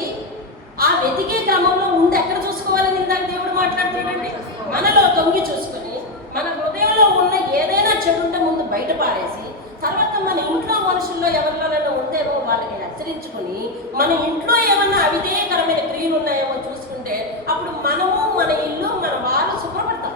ఆ వెతికే క్రమంలో ముందు ఎక్కడ చూసుకోవాలని ఇందాక దేవుడు మాట్లాడుతున్నాడండి. మనలో తొంగి చూసుకొని మన హృదయంలో ఉన్న ఏదైనా చెడు ఉంటే ముందు బయట పారేసి, తర్వాత మన ఇంట్లో మనుషుల్లో ఎవరిలోనైనా ఉందేమో వాళ్ళకి హెచ్చరించుకొని, మన ఇంట్లో ఏమన్నా అవిధేయకరమైన క్రియలు ఉన్నాయేమో చూసుకుంటే అప్పుడు మనము, మన ఇల్లు, మన వాళ్ళు శుభ్రపడతాం,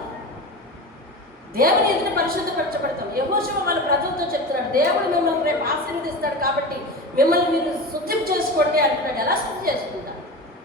దేవుని ఎదుట పరిశుద్ధపరచబడతాం. యెహోషువ వాళ్ళ ప్రజలతో చెప్తున్నాడు, దేవుడు మిమ్మల్ని రేపు ఆశీర్వదిస్తాడు కాబట్టి మిమ్మల్ని మీరు శుద్ధి చేసుకోండి అంటున్నాడు. ఎలా శుద్ధి చేసుకుంటాం?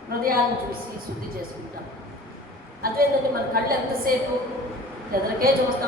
హృదయాలను చూసి శుద్ధి చేసుకుంటాం. అదేంటంటే మన కళ్ళు ఎంతసేపు ఎదరికే చూస్తూ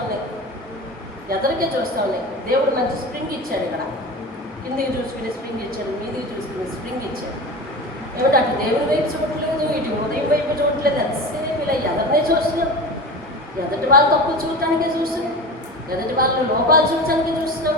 ఉన్నాయి. దేవుడు మంచి స్ప్రింగ్ ఇచ్చాడు. ఇక్కడ కిందికి చూసుకునే స్ప్రింగ్ ఇచ్చాడు, మీదికి చూసుకునే స్ప్రింగ్ ఇచ్చాడు. ఏమిటి అటు దేవుడి వైపు చూడట్లేదు, ఇటు ఉదయం వైపు చూడట్లేదు, ఎంతసేపు ఇలా ఎదరినే చూస్తున్నాం. ఎదటి వాళ్ళ తప్పులు చూడటానికే చూస్తున్నాం, ఎదటి వాళ్ళ లోపాలు చూడటానికే చూస్తున్నాం.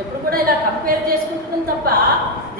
ఎప్పుడు కూడా ఇలా కంపేర్ చేసుకుంటున్నాం తప్ప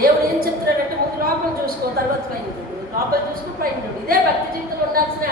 దేవుడు ఏం చెప్తున్నాడంటే, ముందు లోపల చూసుకో, తర్వాత పైన చూడు, లోపల చూసుకో, పైన చూడు. ఇదే భక్తి జీవితంలో ఉండాల్సిన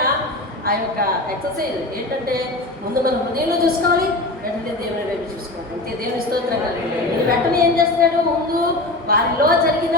ఆ యొక్క ఎక్సర్సైజ్ ఏంటంటే, ముందు మనం హృదయంలో చూసుకోవాలి, వెంటనే దేవుని వైపు చూసుకోవాలి. అంతే. దేవుని స్తోత్రం కలుగుతుంది. వెంటనే ఏం చేస్తున్నాడు? ముందు వారిలో జరిగిన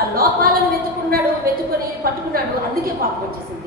ఆ లోపాలను వెతుకొని పట్టుకున్నాడు. అందుకే పాపం వచ్చేసింది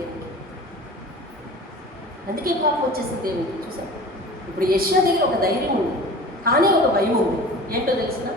దేవునికి. చూసాం. ఇప్పుడు యెషయా దగ్గర ఒక ధైర్యం ఉంది, కానీ ఒక భయం ఉంది. ఏంటో తెలిసిన?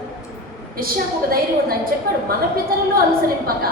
యెషయాకు ఒక ధైర్యం ఉంది. ఆయన చెప్పాడు, మన పితరులు అనుసరింపక.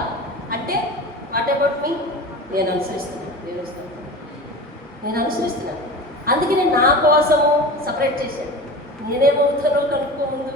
అంటే వాట్ అబౌట్ మీ? నేను అనుసరిస్తున్నాను. అందుకే నేను నా కోసము సపరేట్ చేశాను. నేనేమవుతానో కనుక్కో ముందు.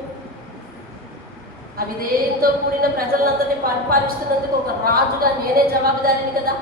అవిధేయంతో కూడిన ప్రజలందరినీ పరిపాలిస్తున్నందుకు ఒక రాజుగా నేనే జవాబుదారిని కదా.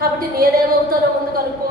కాబట్టి నేనేమవుతానో ముందు కనుక్కో.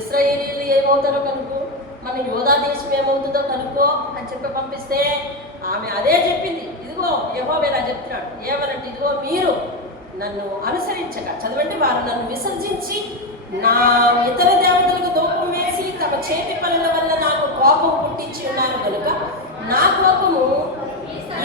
ఇశ్రాయేలీయులు ఏమవుతారో కనుక్కో, మన యోధా దేశం ఏమవుతుందో కనుక్కో అని చెప్పి పంపిస్తే ఆమె అదే చెప్పింది. ఇదిగో యెహోవా ఇలా చెప్తున్నాడు ఏమనంటే, ఇదిగో మీరు నన్ను అనుసరించక, చదవండి, వారు నన్ను విసర్జించి నా ఇతర దేవతలకు దూపం వేసి తమ చేతి పనుల వల్ల నాకు కోపం పుట్టించి ఉన్నారు కనుక నా కోపము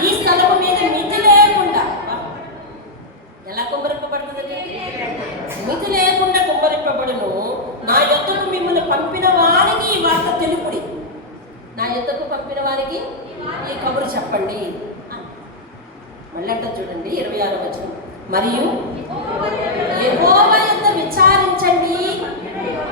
ఈ స్థలము మీద మితి లేకుండా, ఎలా కుమ్మరింపబడుతుందండి? మితి లేకుండా కుమ్మరింపబడును. నా యొద్దకు మిమ్మల్ని పంపిన వారికి ఈ వార్త తెలుపుడి. నా యొద్దకు పంపిన వారికి ఈ కబురు చెప్పండి. మళ్ళీ అంట చూడండి 26వ వచనం, మరియు యెహోవా యొద్ద విచారించండి,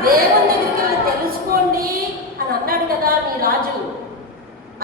దేవుని దగ్గరికి వెళ్ళి తెలుసుకోండి అని అన్నాడు కదా మీ రాజు.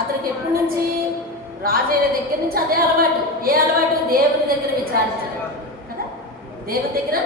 అతనికి ఎప్పటి నుంచి? రాజైన దగ్గర నుంచి అదే అలవాటు. ఏ అలవాటు? దేవుని దగ్గర విచారించడం కదా, దేవుని దగ్గర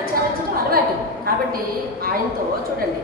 విచారించడం అలవాటు. కాబట్టి ఆయనతో చూడండి,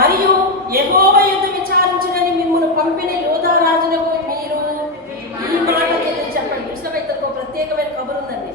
మరియు యెహోవా యొద్ద విచారించడని మిమ్మల్ని పంపిన యోధా రాజులకు మీరు ఈ మాట తెలియదు చెప్పండి. చూసావా, ఇతనికి ప్రత్యేకమైన కబురు ఉందండి.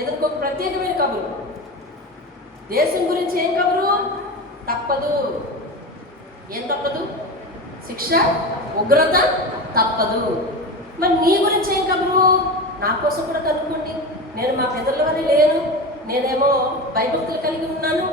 ఇతనికి ఒక ప్రత్యేకమైన కబురు. దేశం గురించి ఏం కబురు? తప్పదు. ఏం తప్పదు? శిక్ష, ఉగ్రత తప్పదు. మరి నీ గురించి ఏం కబురు? నా కోసం కూడా కనుక్కోండి. నేను మా పెద్దల వల్ల లేను, నేనేమో భయభక్తులు కలిగి ఉన్నాను,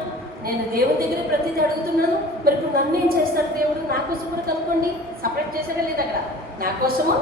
నేను దేవుని దగ్గర ప్రతిదీ అడుగుతున్నాను. మరి ఇప్పుడు నన్ను ఏం చేస్తాడు దేవుడు? నా కోసం కూడా కనుక్కోండి. సపరేట్ చేసాడే లేదు అక్కడ. నా కోసము,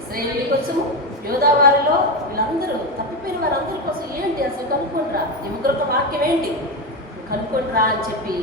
ఇశ్రాయేలీయుల కోసము, యోధా వారిలో వీళ్ళందరూ తప్పిపోయిన వారందరి కోసం ఏంటి అసలు కనుక్కోండిరా, ఈ ముగ్గురు వాక్యం ఏంటి కనుక్కోండిరా అని చెప్పి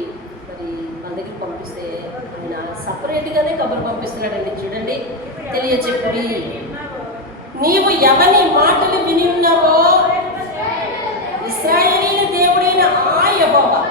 మరి మన దగ్గర పంపిస్తే ఆయన సపరేట్గానే కబురు పంపిస్తున్నాడండి. చూడండి, తెలియచెప్పి నీవు ఎవరి మాటలు విని ఉన్నావో ఇశ్రాయేలీయుల దేవుడైన ఆ యెహోవా.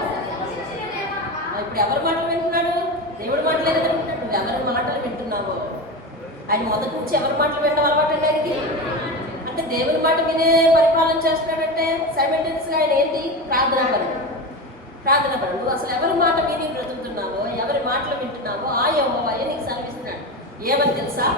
ఇప్పుడు ఎవరి మాటలు వింటున్నాడు? దేవుడి మాటలే కదా వింటున్నాడు. నువ్వు ఎవరి మాటలు వింటున్నావో, ఆయన మొదటి నుంచి ఎవరి మాటలు వినడం అలవాటు అండి ఆయనకి. అంటే దేవుని మాట వినే పరిపాలన చేస్తున్నాడంటే సైమల్టేనియస్గా ఆయన ఏంటి? ప్రార్థనా పరుడు. నువ్వు అసలు ఎవరి మాట విని బ్రతుకుతున్నావో, ఎవరి మాటలు వింటున్నావో ఆ యెహోవాయే నీకు సెలవిస్తున్నాడు. ఏమని తెలుసా?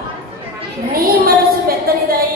నీ మనసు పెద్దనిదై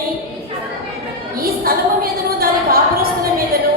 ఈ స్థలము మీదను దాని కాపురస్తుల మీదను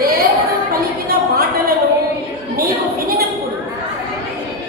దేవుడు పలికిన మాటలను నీవు వినినప్పుడు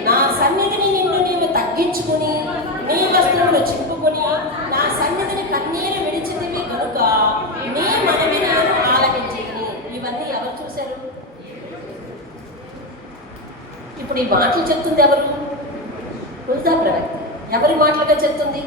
నా సన్నిధిని నిన్ను నీవు తగ్గించుకుని నీ వస్త్రములు చింపుకొని నా సన్నిధిని కన్నీరు విడిచితివి కనుక నీ మనవి నేను ఆలకించేది. ఇవన్నీ ఎవరు చూశారు? ఇప్పుడు ఈ మాటలు చెప్తుంది ఎవరు? హుల్దా ప్రవక్త. ఎవరి మాటలుగా చెప్తుంది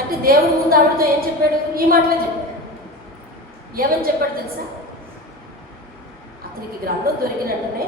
అంటే దేవుడి ముందు ఆవిడతో ఏం చెప్పాడు? ఈ మాటలే చెప్పాడు. ఏమని చెప్పాడు తెలుసా? అతనికి గ్రంథం దొరికినంటనే,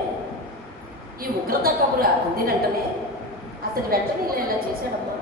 ఈ ఉగ్రత కబురు అందినంటనే అతని వెంటనే ఇలా చేశాడమ్మా.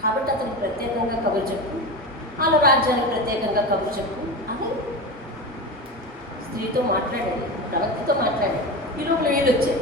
కాబట్టి అతనికి ప్రత్యేకంగా కబురు చెప్పు, వాళ్ళ రాజ్యానికి ప్రత్యేకంగా కబురు చెప్పు అని స్త్రీతో మాట్లాడాడు, ప్రవక్తతో మాట్లాడాడు. ఈ రోజులు వీళ్ళు వచ్చాయి.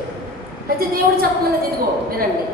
అయితే దేవుడు చెప్పమన్నది ఇదిగో వినండి,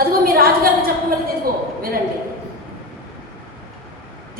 అదిగో మీ రాజుగారికి చెప్పమన్నది ఇదిగో వినండి.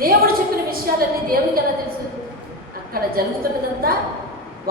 దేవుడు చెప్పిన విషయాలన్నీ దేవునికి ఎలా తెలుసు? అక్కడ జరుగుతున్నదంతా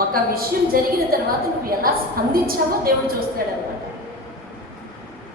ఒక విషయం జరిగిన తర్వాత నువ్వు ఎలా స్పందించావో దేవుడు చూస్తాడు అన్నమాట.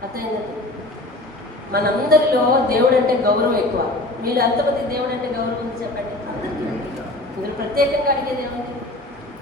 అర్థమైందండి? మనందరిలో దేవుడు అంటే గౌరవం ఎక్కువ. మీరు ఎంతమంది దేవుడు అంటే గౌరవం ఉంది చెప్పండి? అందరికీ. మీరు ప్రత్యేకంగా అడిగేది ఏమండి?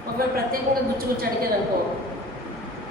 ఒకవేళ ప్రత్యేకంగా గుచ్చి అడిగేది అనుకో,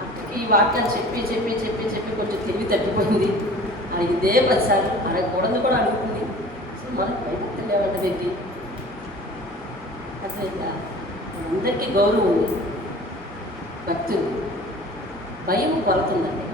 అక్కడికి ఈ వాక్యాలు చెప్పి చెప్పి చెప్పి చెప్పి కొంచెం తెలివి తగ్గిపోయింది, అడిగితే 10 సార్లు అడగకూడదు కూడా అడుగుతుంది. సో మనకు బయట ఏమంటది? అసలు అందరికీ గౌరవం ఉంది, భక్తులు, భయం కొలుతుందండి.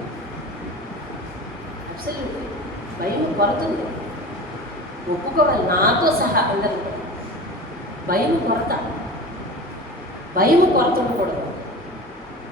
అసలు భయం కొలుతుంది, ఒప్పుకోవాలి. నాతో సహా అందరూ భయం కొరత ఉండకూడదు.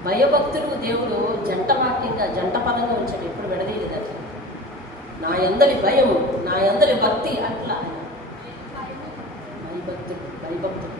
భయభక్తులు దేవుడు జంట వాక్యంగా, జంట పదంగా ఉంచాడు. ఎప్పుడు విడదీయలేదు అసలు. నా అందరి భయము, నా అందరి భక్తి, అట్లా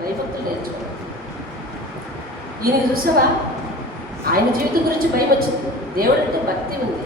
భయభక్తులు నేర్చుకోవాలి. ఈయన చూసావా, ఆయన జీవితం గురించి భయం వచ్చింది. దేవుడు అంటే భక్తి ఉంది.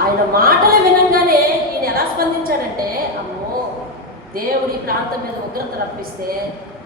ఆయన మాటలు వినంగానే ఈయన ఎలా స్పందించాడంటే, అమ్మో దేవుడి ప్రాంతం మీద ఉగ్రత రప్పిస్తే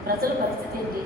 ప్రజల పరిస్థితి ఏంటి?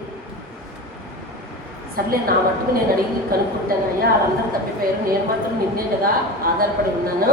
సర్లే, నా మట్టుకు నేను అడిగి కనుక్కుంటాను. అయ్యా వాళ్ళందరూ తప్పిపోయారు, నేను మాత్రం నిన్నే కదా ఆధారపడి ఉన్నాను,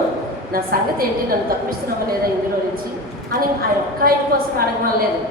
నా సంగతి ఏంటి, నన్ను తప్పిస్తున్నామా లేదా ఇందులో నుంచి అని ఆయన ఒక్క ఆయన కోసం అడగమనలేదు.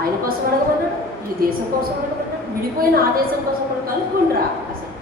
ఆయన కోసం అడగమన్నాడు, ఈ దేశం కోసం అడగమన్నాడు, విడిపోయిన ఆదేశం కోసం కూడా కలుపుకుండ్రా. అసలు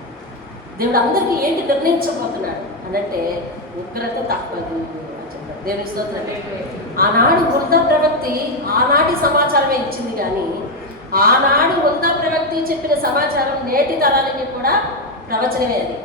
దేవుడు అందరికీ ఏంటి నిర్ణయించబోతున్నాడు అనంటే ఉగ్రత తప్పదు అని చెప్పారు. దేవుని స్తోత్రం. ఆనాడు వృద్ధ ప్రవక్తి ఆనాటి సమాచారమే ఇచ్చింది, కానీ ఆనాడు వృద్ధ ప్రవక్తి చెప్పిన సమాచారం నేటి తరానికి కూడా ప్రవచనమే. అది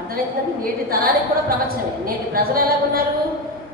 అర్థమవుతుందండి. నేటి తరానికి కూడా ప్రవచనమే. నేటి ప్రజలు ఎలా ఉన్నారు?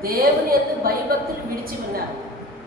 దేవుని యందు భయభక్తులు విడిచి ఉన్నారు.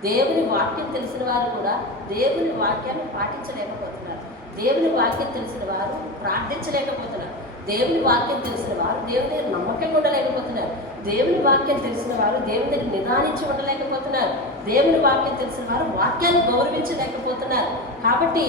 దేవుని వాక్యం తెలిసిన వారు కూడా దేవుని వాక్యాన్ని పాటించలేకపోతున్నారు. దేవుని వాక్యం తెలిసిన వారు ప్రార్థించలేకపోతున్నారు. దేవుని వాక్యం తెలిసిన వారు దేవుని దగ్గర నమ్మకంగా ఉండలేకపోతున్నారు. దేవుని వాక్యం తెలిసిన వారు దేవుని దగ్గర నిదానించి ఉండలేకపోతున్నారు. దేవుని వాక్యం తెలిసిన వారు వాక్యాన్ని గౌరవించలేకపోతున్నారు. కాబట్టి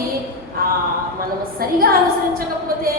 మనం సరిగా అనుసరించకపోతే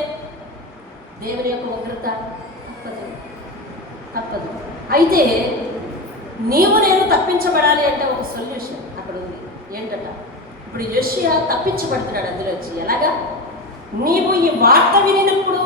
దేవుని యొక్క ఉగ్రత తప్పదు. అయితే నీవు నేను తప్పించబడాలి అంటే ఒక సొల్యూషన్ అక్కడ ఉంది. ఏంటట? ఇప్పుడు యోషియా తప్పించబడుతున్నాడు అందులోంచి. ఎలాగా? నీవు ఈ వార్త వినినప్పుడు,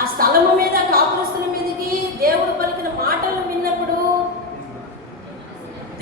ఆ స్థలము మీద కాపురస్తుల మీదకి దేవుడు పలికిన మాటలు విన్నప్పుడు,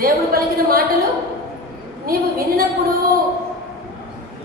దేవుడు పలికిన మాటలు నీవు విన్నప్పుడు,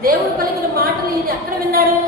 దేవుడు పలికిన మాటలు ఈయన ఎక్కడ విన్నాడు?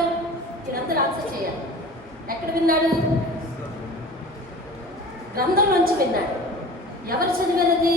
ఈయనందరూ ఆన్సర్ చేయాలి. ఎక్కడ విన్నాడు? గ్రంథం నుంచి విన్నాడు. ఎవరు చదివినది?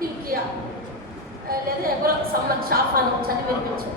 హిల్కియా లేదా ఎవరో షాఫాను చదివి వినిపించాడు.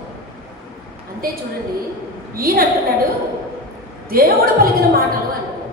అంటే చూడండి, ఈయన అంటున్నాడు దేవుడు పలికిన మాటలు అంటున్నాడు.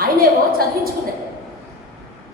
ఆయనేమో చదివించుకున్నాడు.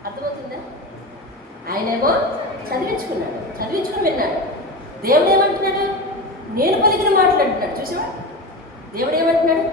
అర్థమవుతుందా? ఆయనేమో చదివించుకుని విన్నాడు. దేవుడు ఏమంటున్నాడు? నేను పలికిన మాటలు అంటున్నాడు. చూసావా? దేవుడు ఏమంటున్నాడు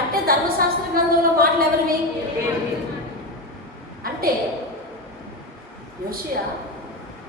అంటే ధర్మశాస్త్ర గ్రంథంలో మాటలు ఎవరివి అంటే యోషియా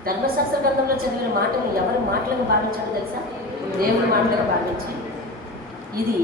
ధర్మశాస్త్ర గ్రంథంలో చదివిన మాటలు ఎవరి మాటలను భావించాడో తెలుసా? దేవుడి మాటలుగా భావించి, ఇది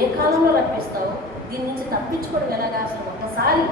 ఏ కాలంలో రప్పిస్తావో దీని నుంచి తప్పించుకోవడం ఎలాగా అసలు ఒక్కసారి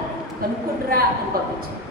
కనుక్కుంటురా అని పంపించాడు.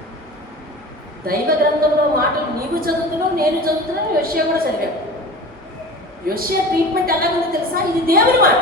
దైవ గ్రంథంలో మాటలు నీవు చదువుతున్నావు, నేను చదువుతున్నాను, యోషియా కూడా చదివాడు. యోషియా ట్రీట్మెంట్ ఎలాగుందో తెలుసా? ఇది దేవుని మాట.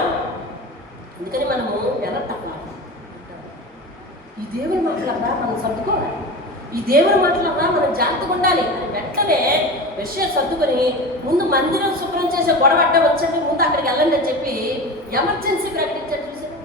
అందుకని మనము ఎలా తప్పాలి? ఈ దేవుని మాటలన్నా మనం సర్దుకోవాలి. ఈ దేవుని మాటలన్నా మనం జాగ్రత్తగా ఉండాలి. వెంటనే యోషియా సర్దుకొని ముందు మందిరం శుభ్రం చేసే గొడవడ్డ వచ్చండి, ముందు అక్కడికి వెళ్ళండి అని చెప్పి ఎమర్జెన్సీ ప్రకటించాడు. చూసారు?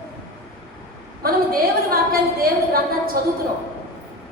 మనం దేవుని వాక్యాన్ని, దేవుని గ్రంథాన్ని చదువుతున్నాం.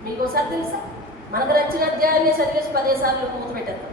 మీకు ఒకసారి తెలుసా? మనకు నచ్చిన అధ్యాయాన్ని చదివేసి 10 సార్లు మూత పెట్టేస్తాం.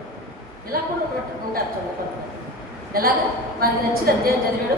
ఇలా కూడా ఉంటారు చదువుకుంటారు. ఎలాగా? వారికి నచ్చిన అధ్యాయం చదివాడు,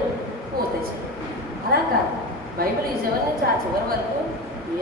మూతేసాడు. అలా కాదు. బైబిల్ ఈ చివరి నుంచి ఆ చివరి వరకు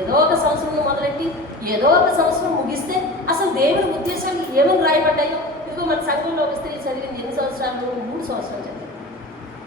ఏదో ఒక సంవత్సరం మొదలెట్టి ఏదో ఒక సంవత్సరం ముగిస్తే అసలు దేవుని ఉద్దేశాలు ఏమని రాయబడ్డాయో. ఇదిగో మన సంఘంలో ఒక స్త్రీ చదివింది ఎన్ని సంవత్సరాలు? 3 సంవత్సరాలు చదివింది.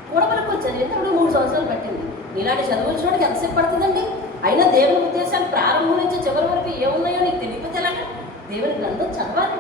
కూడబలకు చదివింది అప్పుడు 3 సంవత్సరాలు పట్టింది. ఇలాంటి చదువు వచ్చినోడికి ఎంతసేపు పడుతుందండి? అయినా దేవుని ఉద్దేశాలు ప్రారంభం నుంచి చివరి వరకు ఏమున్నాయో నీకు తెలియకపోతే ఎలాగా? దేవుని గ్రంథం చదవాలి.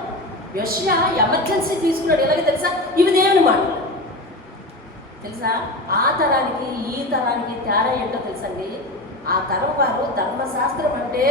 యోషియా ఎమర్జెన్సీ తీసుకున్నాడు. ఎలాగే తెలుసా? ఇవి దేవుని మాటలు. తెలుసా? ఆ తరానికి ఈ తరానికి తేడా ఏంటో తెలుసండి. ఆ తరం వారు ధర్మశాస్త్రం అంటే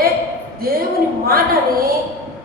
దేవుని మాటని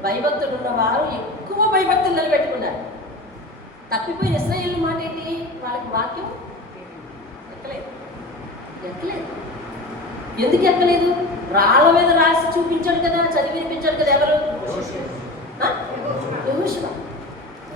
భయభక్తులు ఉన్నవారు ఎక్కువ భయభక్తులు నిలబెట్టుకున్నారు. తప్పిపోయిన ఇశ్రాయేలు మాట ఏంటి? వాళ్ళకి వాక్యం ఎక్కలేదు. ఎందుకు ఎక్కలేదు? రాళ్ళ మీద రాసి చూపించాడు కదా, చదివి వినిపించాడు కదా. ఎవరు? యెహోషువ.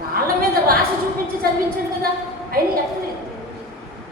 రాళ్ళ మీద రాసి చూపించి చదివించాడు కదా, అయినా ఎక్కలేదు.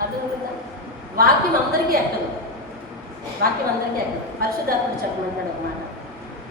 అర్థమవుతుందా? వాక్యం అందరికీ ఎక్కదు. పరిశుద్ధాత్ముడు చెప్పమంటాడు అన్నమాట.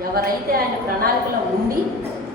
ఎవరైతే ఆయన ప్రణాళికలో ఉండి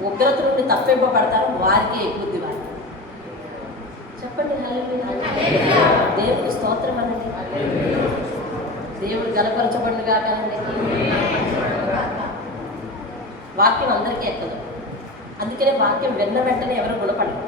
ఉగ్రత నుండి తప్పింపబడతారో వారికే ఎక్కుద్ది. వారి చెప్పండి హల్లెలూయా. దేవుడికి స్తోత్రం అన్నది. దేవుడు గణపరచబడుగా కదండి. వాక్యం అందరికీ ఎక్కదు. అందుకనే వాక్యం విన్న వెంటనే ఎవరు గుణపడరు.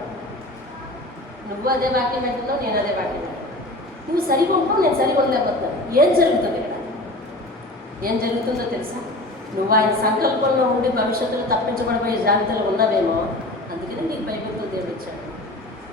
నువ్వు అదే వాక్యం వింటున్నావు, నేను అదే వాక్యం వింటున్నాను. నువ్వు సరిగా ఉంటావు, నేను సరిగా ఉండలేకపోతున్నాను. ఏం జరుగుతుంది ఇక్కడ? ఏం జరుగుతుందో తెలుసా? నువ్వు ఆయన సంకల్పంలో ఉండి భవిష్యత్తులో తప్పించబడిపోయే జాబితాలో ఉన్నావేమో. అందుకని నీకు భయభక్తులు దేవుడు ఇచ్చాడు.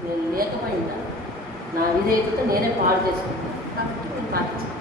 నేను లేకపోయి ఉంటాను, నా విధేయతతో నేనే పాడు చేసుకుంటాను. కాబట్టి నేను పాటించాను.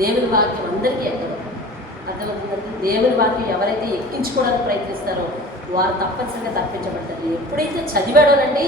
దేవుని వాక్యం అందరికీ ఎక్కదు. అర్థమవుతుందంటే దేవుని వాక్యం ఎవరైతే ఎక్కించుకోవడానికి ప్రయత్నిస్తారో వారు తప్పనిసరిగా తప్పించబడతారు. ఎప్పుడైతే చదివాడోనండి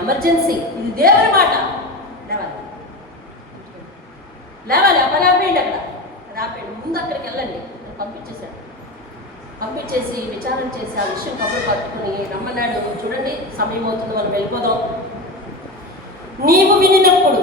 ఎమర్జెన్సీ, ఇది దేవుని మాట, లేవాలి పని ఆపేయండి. అక్కడ అది ఆపేయండి, ముందు అక్కడికి వెళ్ళండి. పంపించేశాడు. పంపించేసి విచారణ చేసి ఆ విషయం కబురు పట్టుకుని రమ్మన్నాడు. చూడండి సమయం అవుతుంది, మనం వెళ్ళిపోదాం నీవు వినినప్పుడు,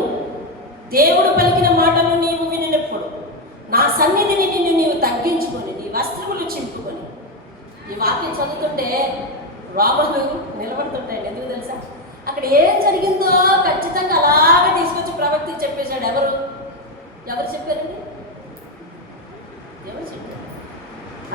దేవుడు పలికిన మాటలు నీవు వినినప్పుడు, నా సన్నిధిని నిన్ను నీవు తగ్గించుకొని, నీ వస్త్రములు చింపుకొని. ఈ వాక్యం చదువుతుంటే రోమలు నిలబడుతుంటాయి. ఎందుకు తెలుసా? అక్కడ ఏం జరిగిందో ఖచ్చితంగా అలాగే తీసుకొచ్చి ప్రవక్తి చెప్పేశాడు. ఎవరు చెప్పారండి? ఎవరు చెప్పారు?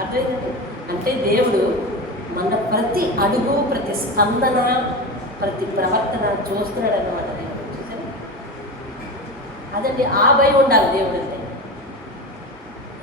అర్థమైందండి? అంటే దేవుడు మన ప్రతి అడుగు, ప్రతి స్పందన, ప్రతి ప్రవర్తన చూస్తున్నాడు అన్నమాట. దేవుడు చూసారా? అదండి, ఆ భయం ఉండాలి దేవుడు అంటే.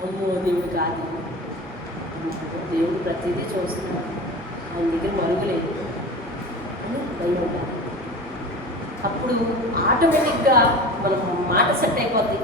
అమ్మో దేవుడు కాదు, దేవుడు ప్రతిదీ చూస్తున్నాడు, ఆయన దగ్గర మరుగులేదు అని భయం ఉండాలి. అప్పుడు ఆటోమేటిక్గా మన మాట సెట్ అయిపోద్ది,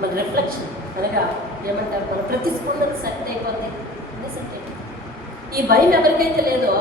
మన రిఫ్లెక్షన్ అనగా ఏమంటారు, మన ప్రతిస్పందన సెట్ అయిపోద్ది, అన్నీ సెట్ అయిపోద్ది. ఈ భయం ఎవరికైతే లేదో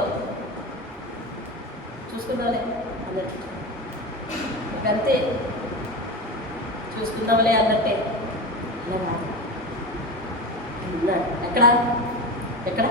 చూసుకుందాంలే అన్నట్టు, అంతే, చూసుకుందాంలే అన్నట్టే. ఎక్కడ ఎక్కడ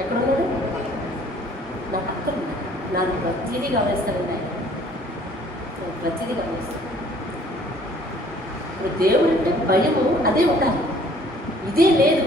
ఎక్కడున్నాడు? నా పక్కన ఉన్నాడు. నాకు ప్రతిదీ గమనిస్తాడండి ఆయన, ప్రతిదీ గమనిస్తాడు. ఇప్పుడు దేవుడు అంటే భయము అదే ఉండాలి. ఇదే లేదు,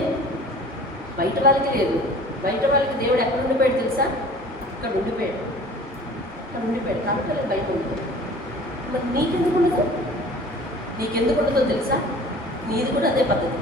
బయట వాళ్ళకి లేదు. బయట వాళ్ళకి దేవుడు ఎక్కడ ఉండిపోయాడు తెలుసా? ఇక్కడ ఉండిపోయాడు, ఇక్కడ ఉండిపోయాడు. కాబట్టి బయట ఉండిపోయాడు. మరి నీకెందుకు ఉండదు? నీకెందుకు ఉండదో తెలుసా? నీది కూడా అదే పద్ధతి.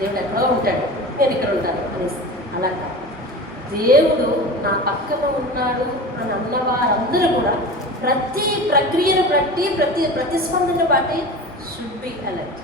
దేవుడు ఎక్కడో ఉంటాడు, నేను ఇక్కడ ఉంటాను అనేసి. అలా కాదు, దేవుడు నా పక్కన ఉన్నాడు అని అన్నవారందరూ కూడా ప్రతి ప్రక్రియను బట్టి, ప్రతి ప్రతిస్పందనను బట్టి షుడ్ బి అలర్ట్.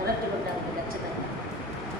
అలర్ట్గా ఉంటారు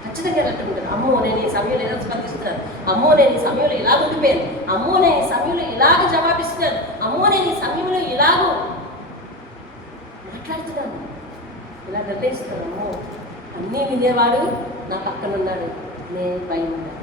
ఖచ్చితంగా అలర్ట్గా ఉంటారు. అమ్మో నేను ఈ సమయంలో ఎలా స్పందిస్తున్నాను, అమ్మో నేను ఈ సమయంలో ఇలా ఉండిపోయాను, అమ్మో నేను ఈ సమయంలో ఇలాగ జవాబిస్తున్నాను, అమ్మో నేను ఈ సమయంలో ఇలాగో మాట్లాడుతున్నాను, ఇలా నిర్ణయిస్తున్నాను. అమ్మో అన్నీ వినేవాడు నా పక్కన ఉన్నాడు, నేను భయం ఉన్నాను.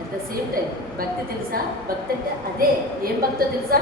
అట్ ద సేమ్ టైం భక్తి తెలుసా? భక్తి అంటే అదే. ఏం భక్తో తెలుసా?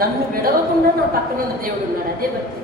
నన్ను విడవకుండా నా పక్కన ఉన్న దేవుడు ఉన్నాడు, అదే భక్తి.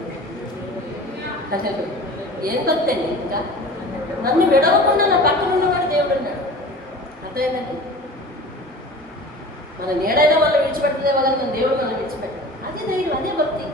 అంటే ఏం భక్తి అండి? ఇంకా నన్ను విడవకుండా నా పక్కన ఉన్నవాడు దేవుడు ఉన్నాడు. అర్థమైందండి? మన నీడైనా మనం విడిచిపెట్టలే వాళ్ళని మన దేవుడు మనం విడిచిపెట్టాడు. అదే ధైర్యం, అదే భక్తి.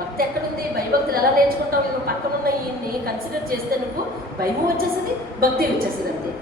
భక్తి ఎక్కడుంది? భయభక్తులు ఎలా నేర్చుకుంటావు? నువ్వు పక్కన ఉన్న ఈయన్ని కన్సిడర్ చేస్తే నువ్వు భయము వచ్చేస్తుంది, భక్తి వచ్చేస్తుంది. అంతే.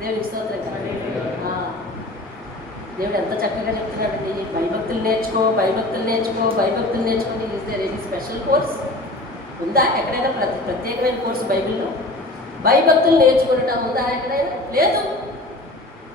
దేవుడికి స్తోత్రం. దేవుడు ఎంత చక్కగా చెప్తున్నాడండి, భయభక్తులు నేర్చుకో, భయభక్తులు నేర్చుకో, భయభక్తులు నేర్చుకుని. Is there any special course ఉందా ఎక్కడైనా? ప్రత్యేకమైన కోర్సు బైబిల్లో భయభక్తులు నేర్చుకునటం ఉందా ఎక్కడైనా? లేదు.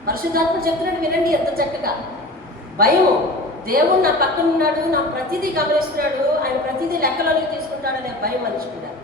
పరిశుద్ధాత్మ చెప్తున్నాడు, వినండి ఎంత చక్కగా. భయము, దేవుడు నా పక్కన ఉన్నాడు, నా ప్రతిదీ గమనిస్తున్నాడు, ఆయన ప్రతిదీ లెక్కలోకి తీసుకుంటాడనే భయం మనుషుకుంటాడు.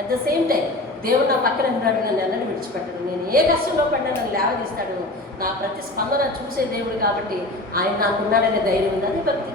అట్ ద సేమ్ టైం దేవుడు నా పక్కన ఉన్నాడు, నన్ను ఎన్నడూ విడిచిపెట్టాడు, నేను ఏ కష్టంలో పడినా నన్ను లేవదీస్తాడు, నా ప్రతి స్పందన చూసే దేవుడు కాబట్టి ఆయన నాకున్నాడనే ధైర్యం ఉంది. అది భక్తి.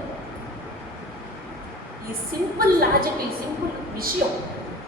ఈ సింపుల్ లాజిక్, ఈ సింపుల్ విషయం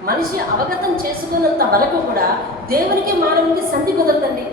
మనిషి అవగతం చేసుకున్నంత వరకు కూడా దేవునికి మానవునికి సంధి కుదరదండి.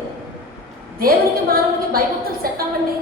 దేవునికి మానవునికి భయభక్తులు సెట్ అవ్వండి.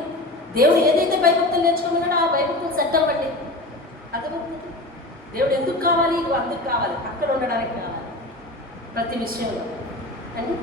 దేవుడు ఏదైతే భయభక్తులు నేర్చుకున్నాడో ఆ భయభక్తులు సెట్ అవ్వండి. అర్థమవుతుంది? దేవుడు ఎందుకు కావాలి? అందుకు కావాలి, పక్కన ఉండడానికి కావాలి ప్రతి విషయంలో అండి.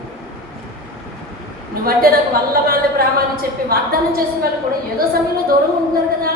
నువ్వంటే నాకు వల్ల వాళ్ళ ప్రేమాన్ని చెప్పి వాగ్దానం చేసిన వాళ్ళు కూడా ఏదో సమయంలో దూరంగా ఉంటున్నారు కదా.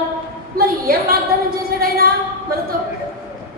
మరి ఏం వాగ్దానం చేశాడైనా మనతో?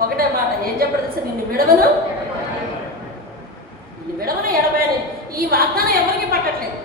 ఒకటే మాట ఏం చెప్పడం తెలుసా? నిన్ను విడవను ఎడబాయని. ఈ వాగ్దానం ఎవరికి పట్టట్లేదు.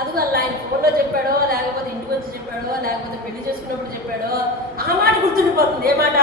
అది వాళ్ళు ఆయన ఫోన్లో చెప్పాడో, లేకపోతే ఇంటికి వచ్చి చెప్పాడో, లేకపోతే పెళ్లి చేసుకున్నప్పుడు చెప్పాడో, ఆ మాట గుర్తుండిపోతుంది. ఏ మాట?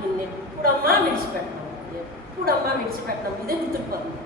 నిన్ను ఎప్పుడమ్మా విడిచిపెట్టడం, ఎప్పుడమ్మా విడిచిపెట్టడం, ఇదే గుర్తుండిపోతుంది.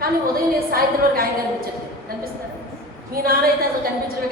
కానీ ఉదయం నేను సాయంత్రం వరకు ఆయన కనిపించట్లేదు. కనిపిస్తారు? మీ నాన్న అయితే అసలు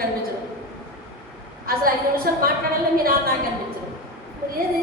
కనిపించరు. అసలు 5 నిమిషాలు మాట్లాడాలని మీ నాన్న నాకు కనిపించరు. మరి ఏది?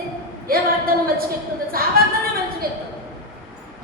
ఏ వాగ్దానం మంచిగా ఎక్కుతుందో ఆ వాగ్దానం మంచిగా ఎక్కుతుంది.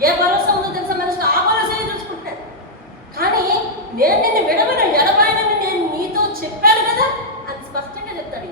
ఏ భరోసా ఉందో తెలుసా మనిషికి? ఆ భరోసా చూసుకుంటాను. కానీ నేను నిన్ను విడవను ఎడబాయనని నేను నీతో చెప్పాను కదా అని స్పష్టంగా చెప్తాడు.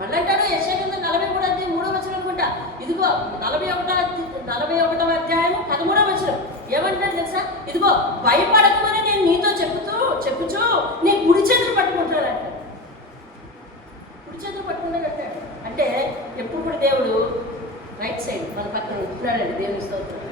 మళ్ళీ అంటాడు యెషయా 43 అనుకుంటా, ఇదిగో 41వ అధ్యాయం 13వ వచనం ఏమంటాడు తెలుసా? ఇదిగో భయపడకమని నేను నీతో చెప్పుచూ నీ కుడి చేతులు పట్టుకుంటున్నాడు అంటాడు. కుడి చేతులు పట్టుకున్నాడు అంటాడు. అంటే ఎప్పుడు కూడా దేవుడు రైట్ సైడ్ మన పక్కన ఉంటున్నాడండి. దేవుని స్తోత్రం.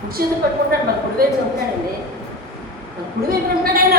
కుడి చేతులు పట్టుకుంటాడు, మన కుడివైపు ఉంటాడండి. మన కుడివైపు ఉంటాడు ఆయన.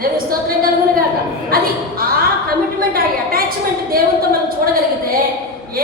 దేవుని స్తోత్రం కలుగును గాక. అది ఆ కమిట్మెంట్, ఆ అటాచ్మెంట్ దేవునితో మనం చూడగలిగితే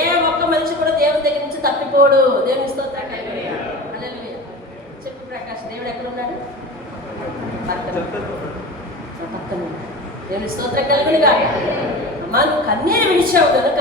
ఏ ఒక్క మనిషి కూడా దేవుని దగ్గర నుంచి తప్పిపోడు. దేవుని స్తోత్రం కలుగును గాక. హల్లెలూయా. చెప్పు ప్రకాష్, దేవుడు ఎక్కడ ఉన్నాడు? పక్కన. దేవుని స్తోత్రం కలుగును గాక. మనం కన్నీరు విడిచావు కనుక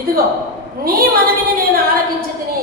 ఇదిగో నీ మనవిని నేను ఆలకించి తిని.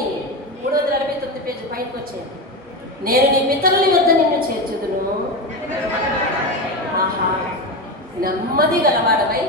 369 పేజీ పైకి వచ్చేది. నేను నీ పితరుల వద్ద నిన్ను చేర్చుదును. ఆహా, నెమ్మది గలవాడవై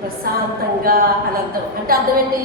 ప్రశాంతంగా అని అర్థం. అంటే అర్థం ఏంటి?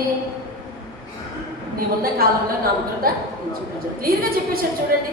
నీవున్న కాలంలో నా ఉగ్రత చూపించాడు. క్లియర్గా చెప్పేశాడు. చూడండి,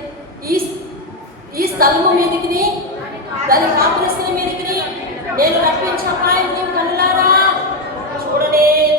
ఈ స్థలము మీదికి, దాని కాపురస్తుల మీదికి నేను రప్పించిన అపాయం నీవు కనులారా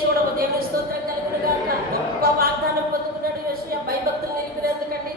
చూడవు. దేవుని స్తోత్రం కలుగును గాక. గొప్ప వాగ్దానం పొందుకున్నాడు యోషియా. భయభక్తులు నిలిపినందుకండి.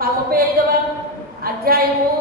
35వ అధ్యాయము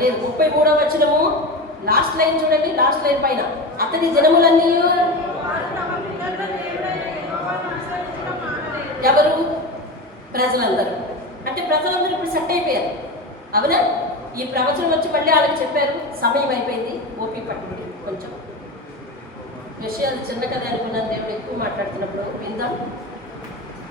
లేదు 33వ వచనము లాస్ట్ లైన్ చూడండి. లాస్ట్ లైన్ పైన అతని దినములన్నీ ఎవరు? ప్రజలందరూ. అంటే ప్రజలందరూ ఇప్పుడు సెట్ అయిపోయారు. అవునా? ఈ ప్రవచనం వచ్చి మళ్ళీ వాళ్ళకి చెప్పారు, సమయం అయిపోయింది, ఓపి పట్టుబడి కొంచెం విషయాలు చిన్న కథ అనుకున్నాను. దేవుడు ఎక్కువ మాట్లాడుతున్నప్పుడు విందాం.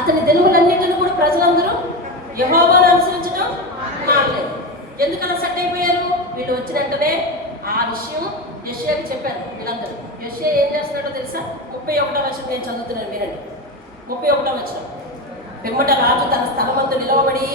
అతని దినములన్నింటినీ కూడా ప్రజలందరూ యెహోవాను అనుసరించడం మానలేదు. ఎందుకలా సెట్ అయిపోయారు? వీళ్ళు వచ్చిన వెంటనే ఆ విషయం యెషయాకి చెప్పారు వీళ్ళందరూ. యెషయా ఏం చేస్తున్నాడో తెలుసా? 31వ వచనం నేను చదువుతున్నాను, వినండి. 31వ వచనం. పిమ్మట రాజు తన స్థలమందు నిలవబడి,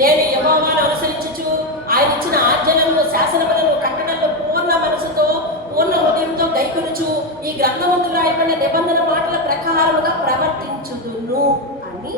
నేను యెహోవాను అనుసరించుచు ఆయన ఇచ్చిన ఆజ్ఞలను, శాసనములను, కట్టడలను పూర్ణ మనసుతో, పూర్ణ హృదయంతో గైకొనుచు ఈ గ్రంథమందు రాయబడిన నిబంధన మాటల ప్రకారముగా ప్రవర్తించుదును అని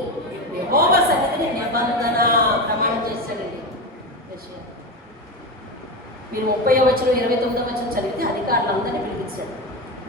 యెహోవా సన్నిధిని నిబంధన ప్రమాణం చేశాడండి. మీరు 30వ వచనం 29వ వచనం చదివితే అధికారులందరినీ పిలిపించాడు.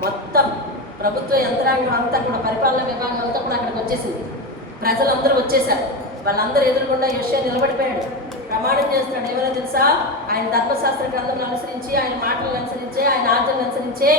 మొత్తం ప్రభుత్వ యంత్రాంగం అంతా కూడా, పరిపాలన విభాగం అంతా కూడా అక్కడికి వచ్చేసింది. ప్రజలందరూ వచ్చేసారు. వాళ్ళందరూ ఎదురుకుండా యెషయా నిలబడిపోయాడు. ప్రమాణం చేస్తున్నాడు. ఏమైనా తెలుసా? ఆయన ధర్మశాస్త్ర గ్రంథాలను అనుసరించి, ఆయన మాటలను అనుసరించే, ఆయన ఆజ్ఞలను అనుసరించే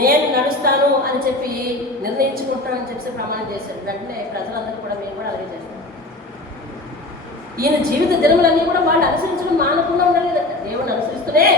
నేను నడుస్తాను అని చెప్పి నిర్ణయించుకుంటానని చెప్పి ప్రమాణం చేశాడు. వెంటనే ప్రజలందరూ కూడా మేము కూడా అలాగే చేస్తాం. ఈయన జీవిత దినములన్నీ కూడా వాళ్ళు అనుసరించడం మానకుండా ఉండాలి కదంట. దేవుని అనుసరిస్తూనే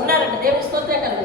ఉన్నారంట. దేవుని స్తోత్రం కలుగు.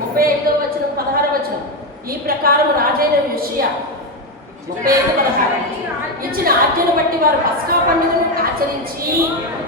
35వ వచనం 16వ వచనం. ఈ ప్రకారం రాజైన యెషయా 35:16 ఇచ్చిన ఆజ్ఞను బట్టి వారు పస్కా పండుగను ఆచరించి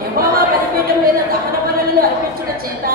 యెహోవా బలిపీఠం మీద దహన బలులను అర్పించడం చేత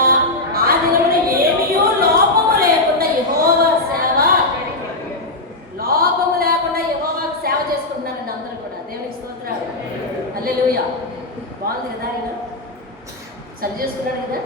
ఆ దినమున ఏమీయూ లోపము లేకుండా యెహోవా సేవ చేసుకుంటున్నారండి అందరూ కూడా. దేవునికి స్తోత్రాలు. హల్లెలూయా. బాగుంది కదా? ఆయన సరి చేసుకున్నాడు కదా,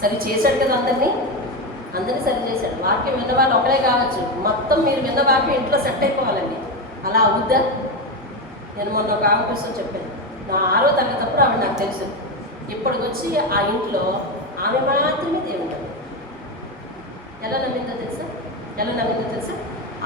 సరి చేశాడు కదా, అందరినీ సరి చేశాడు. వాక్యం విన్న వాళ్ళు ఒకరే కావచ్చు, మొత్తం మీరు విన్న వాక్యం ఇంట్లో సెట్ అయిపోవాలండి. అలా అవుద్దా? నేను మొన్న ఒక ఆమె కోసం చెప్పాను. నా 6వ తరగతి అప్పుడు ఆవిడ నాకు తెలుసు. ఇప్పటికి వచ్చి ఆ ఇంట్లో ఆమె మాత్రమే దేవుడు. ఎలా నమ్మిందో తెలుసా?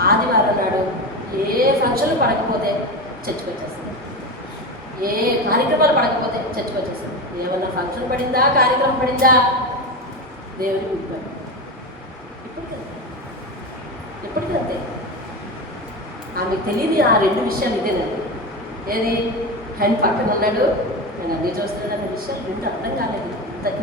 ఆదివారం నాడు ఏ ఫంక్షన్లు పడకపోతే చర్చికి వచ్చేస్తుంది. ఏ కార్యక్రమాలు పడకపోతే చర్చికి వచ్చేస్తుంది. ఏమన్నా ఫంక్షన్ పడిందా, కార్యక్రమం పడిందా, దేవుని విడిపోయాడు. ఇప్పటికంతే. ఆమెకు తెలియదు ఆ 2 విషయాలు ఇదేనండి. ఏది? ఆయన పక్కన ఉన్నాడు, నేను అన్నీ చూస్తున్నాడు అనే విషయాలు 2 అర్థం కాలేదు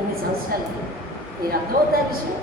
ఇన్ని సంవత్సరాలకి. నీకు అర్థమవుతా విషయం?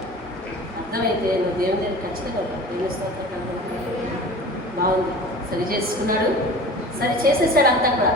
అర్థమైతే నువ్వు దేవుని దగ్గర ఖచ్చితంగా దేవుని స్తోత్రం కలుగుతుంది. బాగుంది, సరి చేసుకున్నాడు, సరి చేసేసాడు అంతా కూడా.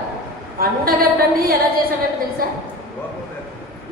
పండగంటండి ఎలా చేశాడంటే తెలుసా?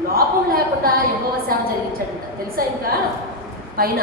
లోపం లేకుండా యెహోవా సేవ జరిగించాడంట తెలుసా. ఇంకా పైన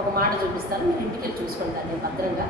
ఒక మాట చూపిస్తాను, మీరు ఇంటికి వెళ్ళి చూసుకుంటాను నేను భద్రంగా.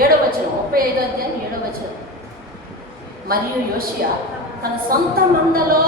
7వ వచనం, 35వ అధ్యాయం 7వ వచనం. మరియు యోషియా తన సొంత మందలో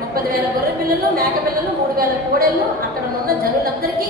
30,000 గొర్రె పిల్లలు, మేక పిల్లలు, 3,000 కోడెళ్ళు అక్కడ ఉన్న జనులందరికీ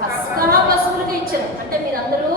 పస్కా పశువులుగా ఇచ్చారు. అంటే మీరందరూ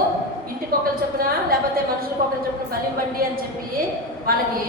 ఇంటికి ఒకరు చొప్పున, లేకపోతే మనుషులకు ఒకరు చొప్పున బలి ఇవ్వండి అని చెప్పి వాళ్ళకి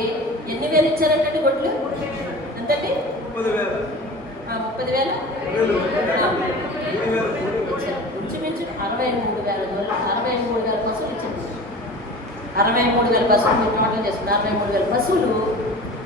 ఎన్ని వేలు ఇచ్చారంటే గొడ్లు ఎంతండి? 30,000 ఇంచుమించు 63,000 పశువులు ఇచ్చారు. 63,000 పశువులు మీరు టోటల్ చేసుకున్నారు. 63,000 పశువులు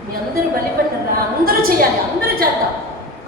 మీ అందరూ బలిపడ్డారా? అందరూ చేయాలి, అందరూ చేద్దాం,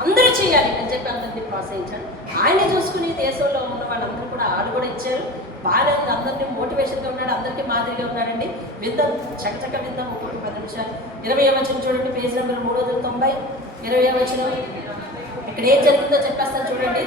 అందరూ చేయాలి అని చెప్పి అందరినీ ప్రోత్సహించాడు. ఆయనే చూసుకుని దేశంలో ఉన్న వాళ్ళందరూ కూడా ఆడు కూడా ఇచ్చారు. బాగా అందరినీ మోటివేషన్గా ఉన్నాడు, అందరికీ మాదిరిగా ఉన్నాడండి. విందాం, చక్కచక్క విందాం. 10 నిమిషాలు. 20వ వచనం చూడండి, పేజ్ నెంబర్ 390. 20వ వచనం. ఇక్కడ ఏం జరిగిందో చెప్పేస్తాను చూడండి.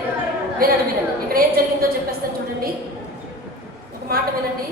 వినండి. ఇక్కడ ఏం జరిగిందో చెప్పేస్తాను చూడండి. ఒక మాట వినండి.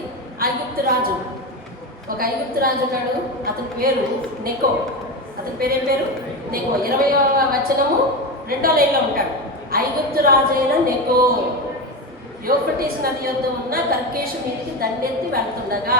ఒక ఐగుప్తు రాజు ఉన్నాడు. అతని పేరు నెకో. అతని పేరేం పేరు? నెకో. 20వ వచనము 2వ లైన్లో ఉంటాడు. ఐగుప్తు రాజు అయిన నెకో యూఫ్రటీస్ నది యొద్ద ఉన్న కర్కేషు మీదకి దండెత్తి వెళ్తుండగా,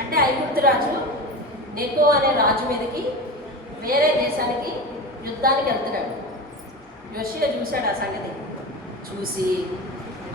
అంటే ఐగుప్తు రాజు నెకో అనే రాజు మీదకి వేరే దేశానికి యుద్ధానికి వెళ్తున్నాడు. యోషియా చూశాడు ఆ సంగతి. చూసి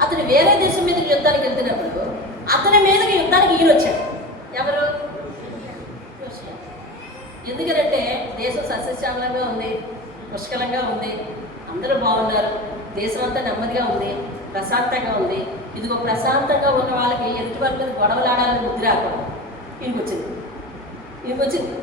అతను వేరే దేశం మీదకి యుద్ధానికి వెళ్తున్నప్పుడు అతని మీదకి యుద్ధానికి ఈయన వచ్చాడు. ఎవరు? యోషియా. ఎందుకంటే దేశం సస్యశ్యామలంగా ఉంది, పుష్కలంగా ఉంది, అందరూ బాగున్నారు, దేశం అంతా నెమ్మదిగా ఉంది, ప్రశాంతంగా ఉంది. ఇదిగో ప్రశాంతంగా ఉన్న వాళ్ళకి ఎదుటి వాళ్ళ మీద గొడవలు ఆడాలని బుద్ధి రాకూడదు. ఈయనకొచ్చింది.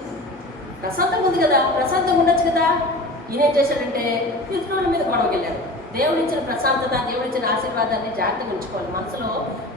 ప్రశాంతంగా ఉంది కదా, ప్రశాంతంగా ఉండొచ్చు కదా. ఈయన ఏం చేశాడంటే ఎదుటి వాళ్ళ మీద గొడవకి వెళ్ళాడు. దేవుడిచ్చిన ప్రశాంతత, దేవుడిచ్చిన ఆశీర్వాదాన్ని జాగ్రత్తగా ఉంచుకోవాలి. మనసులో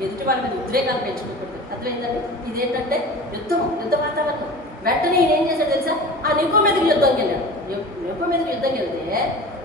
ఎదుటి వాళ్ళ మీద ఉద్రేకాలు పెంచుకోకూడదు. అర్థమైందండి? ఇదేంటంటే యుద్ధ వాతావరణం. వెంటనే ఈయన ఏం చేశాడు తెలుసా? ఆ నెకో మీదకి యుద్ధంకి వెళ్ళాడు. నెకో మీదకి యుద్ధంకి వెళ్తే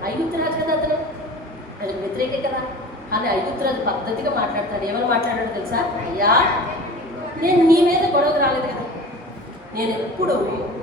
ఐగుప్తు రాజు కదా అతను వ్యతిరేకే కదా. కానీ ఐగుప్తు రాజు పద్ధతిగా మాట్లాడతాడు. ఏమని మాట్లాడాడు తెలుసా? అయ్యా, నేను నీ మీద గొడవకు రాలేదు కదా. నేను ఎప్పుడు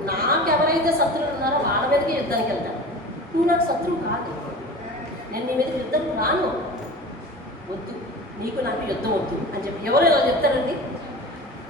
నాకెవరైతే శత్రువులు ఉన్నారో వాళ్ళ మీదకి యుద్ధానికి వెళ్తాను. నువ్వు నాకు శత్రువు కాదు, నేను నీ మీదకి యుద్ధం రాను, వద్దు, నీకు నాకు యుద్ధం వద్దు అని చెప్పి ఎవరు ఇలా చెప్తారండి?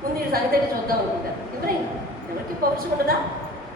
ముందు ఈ సంగతి చూద్దాం అనుకుంటారు. ఎవరికి పౌరుషం ఉండదా?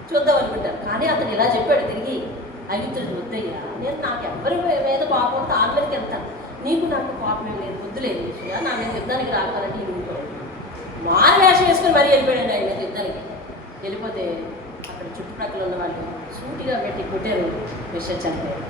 చూద్దాం అనుకుంటారు. కానీ అతను ఇలా చెప్పాడు తిరిగి, ఐగుప్తుడు వద్దయ్యా, నేను నాకు ఎవరి మీద కోపం తాను మీదకి వెళ్తాను, నీకు నాకు కోపం ఏం లేదు, వద్దు లేదు విషయ, నా మీద యుద్ధానికి రావాలంటే ఇంకో మారు వేషం వేసుకొని మరీ వెళ్ళిపోయాడు ఆయన మీద యుద్ధానికి. వెళ్ళిపోతే అక్కడ చుట్టుపక్కల ఉన్న వాళ్ళు సూటిగా పెట్టి కొట్టారు. విషయం చనిపోయారు.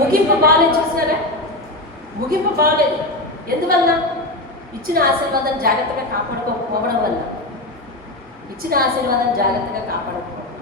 ముగింపు బాగాలేదు. చూసినారా? ముగింపు బాగాలేదు. ఎందువల్ల? ఇచ్చిన ఆశీర్వాదాన్ని జాగ్రత్తగా కాపాడుకోకపోవడం వల్ల. ఇచ్చిన ఆశీర్వాదాన్ని జాగ్రత్తగా కాపాడుకోవడం.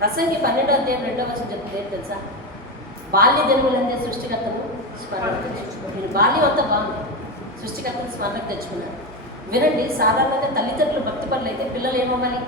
ప్రసంగి 12వ అధ్యాయం 2వ వచనం చెప్తుంది ఏం తెలుసా? బాల్య దినములందే సృష్టికర్తను స్మరణకు తెచ్చుకున్నాడు. నేను బాల్యం అంతా బాగుంది, సృష్టికర్తను స్మరణకు తెచ్చుకున్నాడు. వినండి, సాధారణంగా తల్లిదండ్రులు భక్తి పనులు అయితే పిల్లలు ఏమవ్వాలి?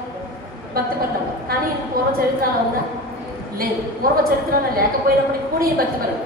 భక్తి పనులు అవ్వాలి. కానీ ఇది పూర్వ చరిత్రలో ఉందా? లేదు. పూర్వ చరిత్రలో లేకపోయినప్పటికీ కూడా ఈ భక్తి పనులు.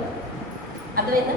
అర్థమైందా?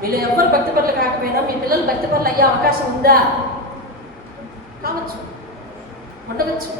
వీళ్ళు ఎవ్వరు భక్తి పనులు కాకపోయినా మీ పిల్లలు భక్తి పనులు అయ్యే అవకాశం ఉందా? కావచ్చు, ఉండవచ్చు.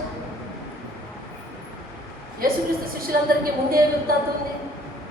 యేసుక్రీస్తు శిష్యులందరికీ ముందే వృత్తాంతం ఉంది.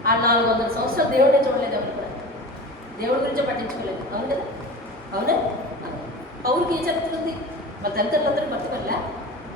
ఆ 400 సంవత్సరాలు దేవుడిని చూడలేదు. ఎవరు కూడా దేవుడి గురించే పట్టించుకోలేదు. అవును కదా? అవునా? పౌరుకి ఏ చరిత్ర ఉంది? మన తల్లిదండ్రులందరూ భక్తి పనులా?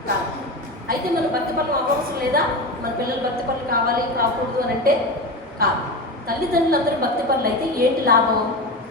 కాదు. అయితే మన భక్తి పనులు అవసరం లేదా? మన పిల్లలు భక్తి పనులు కావాలి కాకూడదు అని అంటే కాదు. తల్లిదండ్రులందరూ భక్తి పనులు అయితే ఏంటి లాభం?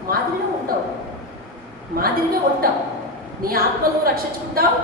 మాదిరిగా ఉంటావు. నీ ఆత్మ నువ్వు రక్షించుకుంటావు,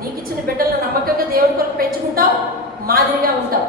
నీకు ఇచ్చిన బిడ్డలను నమ్మకంగా దేవుడి కొరకు పెంచుకుంటావు, మాదిరిగా ఉంటావు.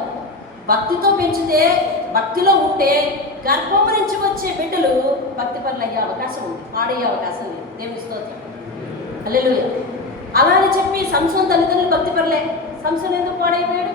భక్తితో పెంచితే, భక్తిలో ఉంటే గర్భం నుంచి వచ్చే బిడ్డలు భక్తి పనులు అయ్యే అవకాశం ఉంది, పాడయ్యే అవకాశం లేదు. దేవుని స్తోత్రం. హల్లెలూయా. అలా అని చెప్పి సంసోను తల్లిదండ్రులు భక్తి పనులే. సంసోను ఎందుకు పాడైపోయాడు?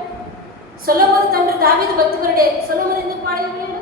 సొలొమోను తండ్రి దావీదు భక్తిపరుడే. సొలొమోను ఎందుకు పాడైపోయాడు?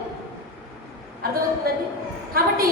అర్థమవుతుందండి? కాబట్టి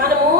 మనము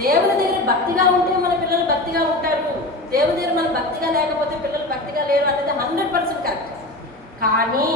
దేవుని దగ్గర భక్తిగా ఉంటే మన పిల్లలు భక్తిగా ఉంటారు. దేవుని దగ్గర మనం భక్తిగా లేకపోతే పిల్లలు భక్తిగా లేరు అనేది 100% కరెక్ట్. కానీ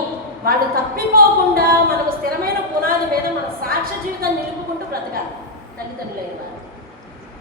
వాళ్ళు తప్పిపోకుండా మనము స్థిరమైన పునాది మీద మన సాక్ష్య జీవితాన్ని నిలుపుకుంటూ బ్రతకాలి తల్లిదండ్రులైన వారు.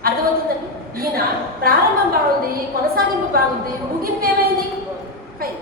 అర్థమవుతుందండి? ఈయన ప్రారంభం బాగుంది, కొనసాగింపు బాగుంది, ముగింపు ఏమైంది? ఫైన్.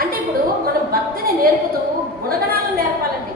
అంటే ఇప్పుడు మనం భక్తిని నేర్పుతూ గుణగణాలను నేర్పాలండి.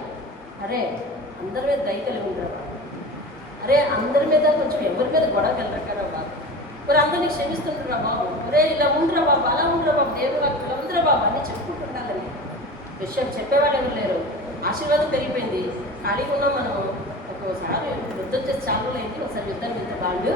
అరే, అందరి మీద దయ కలిగి ఉండరా బాబు, అరే అందరి మీద కొంచెం ఎవరి మీద గొడవ వెళ్ళరా బాబు, మరి అందరినీ క్షమిస్తుంటారా బాబు, ఒరే ఇలా ఉండరా బాబు, అలా ఉండరా బాబు, దేవుడు ఇలా ఉండరా బాబు అన్నీ చెప్పుకుంటుండాలండి. విషయం చెప్పేవాళ్ళు ఎవరు లేరు. ఆశీర్వాదం పెరిగిపోయింది. ఖాళీగా ఉన్నాం మనం. ఒక్కోసారి యుద్ధం చేసి చాలా ఏంటి, ఒకసారి యుద్ధం వెళ్తే వాళ్ళు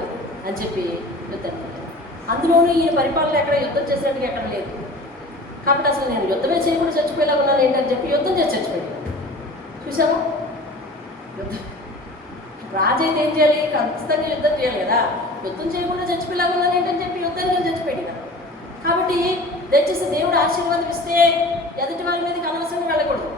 అని చెప్పి యుద్ధం చేయాలి. అందులోనూ ఈయన పరిపాలన ఎక్కడ యుద్ధం చేసినట్టుగా ఎక్కడ లేదు. కాబట్టి అసలు నేను యుద్ధమే చేయకుండా చచ్చిపోయేలా ఉన్నాను ఏంటని చెప్పి యుద్ధం చేసి చచ్చిపోయాను. చూసాము? యుద్ధం రాజు అయితే ఏం చేయాలి? ఖచ్చితంగా యుద్ధం చేయాలి కదా. యుద్ధం చేయకుండా చచ్చిపోయేలా ఉన్నాను ఏంటని చెప్పి యుద్ధానికి చచ్చిపోయాడు. కాబట్టి దయచేసి దేవుడు ఆశీర్వాదం ఇస్తే ఎదుటి వారి మీదకి అనవసరంగా వెళ్ళకూడదు.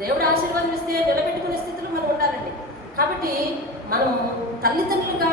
దేవుడు ఆశీర్వాదం ఇస్తే నిలబెట్టుకునే స్థితిలో మనం ఉండాలండి. కాబట్టి మనం తల్లిదండ్రులుగా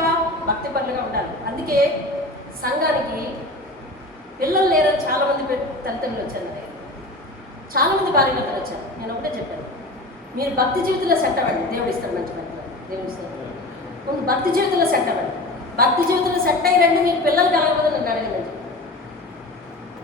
భక్తి పరులుగా ఉండాలి. అందుకే సంఘానికి పిల్లలు లేరని చాలామంది తల్లిదండ్రులు వచ్చారు, చాలామంది భార్యభర్తలు వచ్చారు. నేను ఒకటే చెప్పాను, మీరు భక్తి జీవితంలో సెట్ అవ్వండి, దేవుడు ఇస్తాడు మంచి భర్తలు, దేవుడు ఇస్తాడు. ముందు భక్తి జీవితంలో సెట్ అవ్వండి. భక్తి జీవితంలో సెట్ అయ్యారండి, మీకు పిల్లలు కలగకపోతే నన్ను అడగండి.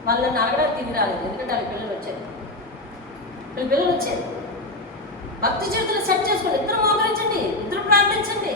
వాళ్ళు నన్ను అడగడానికి తిరిగి రాలేదు, ఎందుకంటే వాళ్ళకి పిల్లలు వచ్చారు, పిల్లలు వచ్చారు. భక్తి జీవితంలో సెట్ చేసుకోండి, ఇద్దరు మోకరించండి, ఇద్దరు ప్రార్థించండి,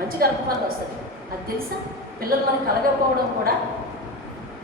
మంచి గర్భఫలం వస్తుంది. అది తెలుసా? పిల్లలు మనకు కలగకపోవడం కూడా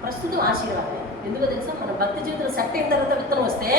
ప్రస్తుతం ఆశీర్వాదం. ఎందుకో తెలుసా? మన భక్తి జీవితంలో సెట్ అయిన తర్వాత విత్తనం వస్తే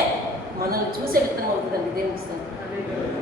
మనల్ని చూసే విత్తనం అవుతుందండి, దేవుని ఇస్తాను.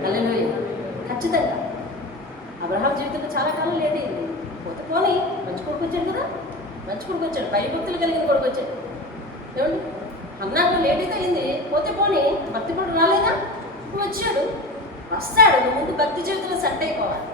హల్లెలూయా. ఖచ్చితంగా అబ్రహాం జీవితంలో చాలా కాలం లేట్ అయింది, పోతే పోనీ మంచి కొడుకు వచ్చాడు కదా, మంచి కొడుకు వచ్చాడు, భయభక్తులు కలిగిన కొడుకు వచ్చాడు. ఏమండి, అన్నాక లేట్ అయితే అయింది, పోతే పోనీ భక్తి కొడుకు రాలేదా? వచ్చాడు, వస్తాడు. నువ్వు ముందు భక్తి జీవితంలో సెట్ అయిపోవాలి,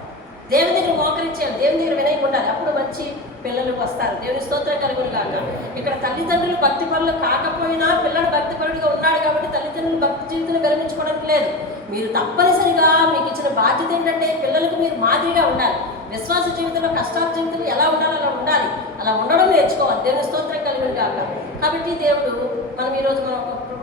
దేవుని దగ్గర మోకరించాలి, దేవుని దగ్గర వినయం ఉండాలి, అప్పుడు మంచి పిల్లలు వస్తారు. దేవుని స్తోత్రం కలుగును కాక. ఇక్కడ తల్లిదండ్రులు భక్తి పరులు కాకపోయినా పిల్లడు భక్తి పరుడుగా ఉన్నాడు కాబట్టి తల్లిదండ్రులు భక్తి జీవితంలో విరమించుకోవడానికి లేదు. మీరు తప్పనిసరిగా మీకు ఇచ్చిన బాధ్యత ఏంటంటే పిల్లలకు మీరు మాదిరిగా ఉండాలి. విశ్వాస జీవితంలో, కష్టాల జీవితంలో ఎలా ఉండాలో అలా ఉండాలి, అలా ఉండడం నేర్చుకోవాలి. దేవుని స్తోత్రం కలుగును కాక. కాబట్టి దేవుడు మనం ఈరోజు మనం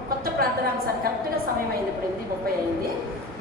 కొత్త ప్రార్థనాంశాన్ని, కరెక్ట్గా సమయం అయింది, ఇప్పుడు 8:30 అయింది.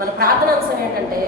మన ప్రార్థనాంశం ఏంటంటే,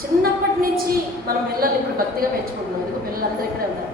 చిన్నప్పటి నుంచి మనం పిల్లల్ని ఇప్పుడు భక్తిగా పెంచుకుంటున్నాం. ఎందుకు పిల్లలందరూ ఇక్కడే ఉన్నారు,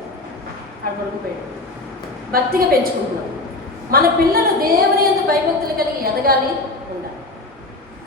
ఆడ పడుకుపోయాడు, భక్తిగా పెంచుకుంటున్నాం. మన పిల్లలు దేవుని యందు భయభక్తులు కలిగి ఎదగాలి, ఉండాలి.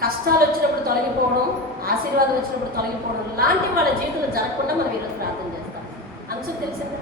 కష్టాలు వచ్చినప్పుడు తొలగిపోవడం, ఆశీర్వాదం వచ్చినప్పుడు తొలగిపోవడం లాంటి వాళ్ళ జీవితంలో జరగకుండా మనం ఈరోజు ప్రార్థన చేస్తాం. అంశం తెలిసిందా?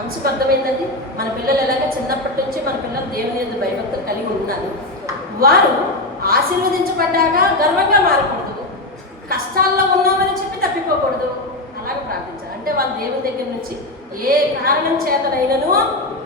అంశం అర్థమైందండి. మన పిల్లలు ఎలాగ చిన్నప్పటి నుంచి మన పిల్లలు దేవుని యందు భయభక్తులు కలిగి ఉన్నారు. వారు ఆశీర్వదించబడ్డాక గర్వంగా మారకూడదు, కష్టాల్లో ఉన్నామని చెప్పి తప్పిపోకూడదు. అలాగే ప్రార్థించాలి. అంటే వాళ్ళు దేవుని దగ్గర నుంచి ఏ కారణం చేతనైనను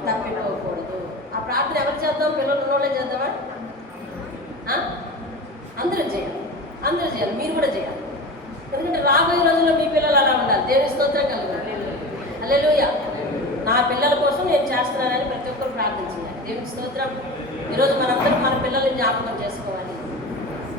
తప్పిపోకూడదు. ఆ ప్రార్థన ఎవరు చేద్దాం? పిల్లలు ఉన్నోళ్ళే చేద్దామా? అందరూ చేయాలి, అందరూ చేయాలి, మీరు కూడా చేయాలి. ఎందుకంటే రాబోయే రోజుల్లో మీ పిల్లలు అలా ఉండాలి. దేవుని స్తోత్రం కలుగుతారు. హల్లెలూయా. నా పిల్లల కోసం నేను చేస్తున్నానని ప్రతి ఒక్కరు ప్రార్థించాలి. దేవుని స్తోత్రం. ఈరోజు మనందరం మన పిల్లల్ని జ్ఞాపకం చేసుకోవాలి,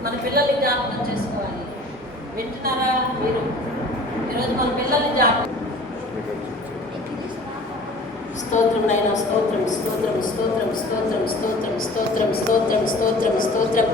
మన పిల్లల్ని జ్ఞాపకం చేసుకోవాలి. వింటున్నారా మీరు? ఈరోజు మన పిల్లల్ని జ్ఞాపకం. స్తోత్రం నాయన, స్తోత్రం, స్తోత్రం, స్తోత్రం, స్తోత్రం, స్తోత్రం, స్తోత్రం, స్తోత్రం, స్తోత్రం, స్తోత్రం.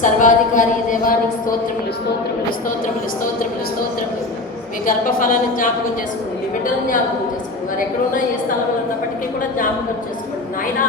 సర్వాధికారి దేవానికి స్తోత్రములు, స్తోత్రములు, స్తోత్రములు, స్తోత్రములు, స్తోత్రములు. మీ గర్భఫలాన్ని జ్ఞాపకం చేసుకోండి, మీ బిడ్డలను జ్ఞాపకం చేసుకోండి. వారు ఎక్కడున్నా ఏ స్థలంలో ఉన్నప్పటికీ కూడా జ్ఞాపకం చేసుకోండి. నాయనా,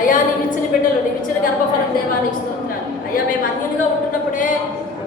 అయ్యా నీవు ఇచ్చిన బిడ్డలు, నీవు ఇచ్చిన గర్భఫలం దేవానికి స్తోత్రాలు. అయ్యా మేము అన్యులుగా ఉంటున్నప్పుడే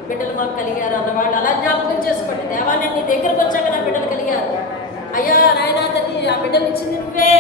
బిడ్డలు మాకు కలిగారు అన్నవాళ్ళు అలా జ్ఞాపకం చేసుకోండి. దేవా నేను నీ దగ్గరకు వచ్చాక నా బిడ్డలు కలిగారు. అయ్యా నాయనా తండ్రి, ఆ బిడ్డలు ఇచ్చింది నువ్వే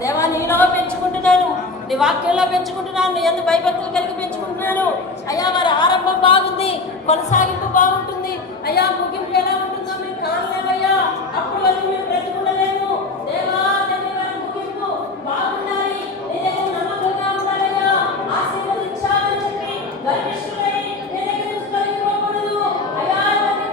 దేవా, నీలో పెంచుకుంటున్నాను, నీ వాక్యంలో పెంచుకుంటున్నాను, నీ ఎంత భయభక్తులు కలిగి పెంచుకుంటున్నాను. అయ్యా వారి ఆరంభం బాగుంది, కొనసాగింపు బాగుంటుంది. అయ్యా ముగింపు ఎలా ఉంటుందో మేము కానలేమయ్యా, అప్పుడు వరకు మేము బ్రతుకుండలేము. దేవా తండ్రి, వారి ముగింపు బాగుండాలి, నీ దగ్గర నమ్మకంగా ఉండాలయ్యా. ఆశీర్వదించాలని చెప్పి గర్విష్ఠులై నీ దగ్గర నుంచి తొలగిపోకూడదు. అయ్యా తండ్రి,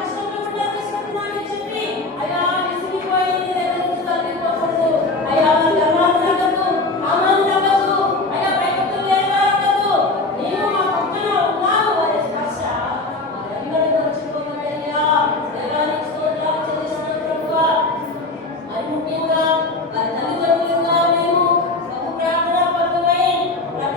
కష్టంలో బిడ్డలు తీసుకుంటున్నానని చెప్పి అయ్యా విసిగిపోయి నీ దగ్గర నుంచి తొలగిపోకూడదు. అయ్యా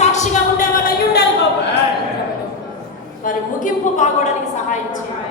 సాక్షిగా ఉండే వాళ్ళు అయి ఉండాలి బాబు. వారి ముగింపు బాగోడానికి సహాయం చేయండి.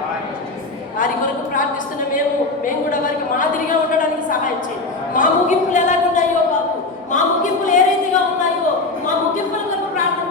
వారి కొరకు ప్రార్థిస్తున్న మేము కూడా వారికి మాదిరిగా ఉండడానికి సహాయం చేయండి. మా ముగింపులు ఎలాగున్నాయో బాబు, మా ముగింపులు ఏ రీతిగా ఉన్నాయో మా ముగింపుల కొరకు ప్రార్థన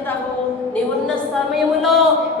చెందుతావు. నీవున్న సమయంలో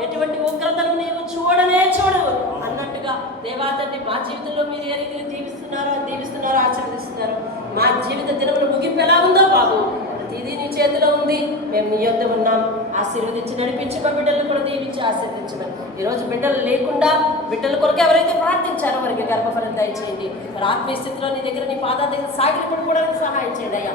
ఎటువంటి ఉగ్రతను నీవు చూడనే చూడవు అన్నట్టుగా దేవాతండ్రి మా జీవితంలో మీరు ఏ రీతిగా దీవిస్తున్నారో ఆశీర్వదిస్తున్నారు. మా జీవిత దినములు ముగింపు ఎలా ఉందో బాబు ప్రతిదీ నీ చేతిలో ఉంది. మేము నీ యొద్ద ఉన్నాం. ఆశీర్వదించి నడిపించి మా బిడ్డలను కూడా దీవించి ఆశీర్వదించమని. ఈరోజు బిడ్డలు లేకుండా బిడ్డల కొరకు ఎవరైతే ప్రార్థించారో వారికి గర్భఫలం దయచేయండి. మరి ఆత్మీయ స్థితిలో నీ దగ్గర నీ పాదాల దగ్గర సాగినప్పుడు కూడా సహాయం చేయండి అయ్యా.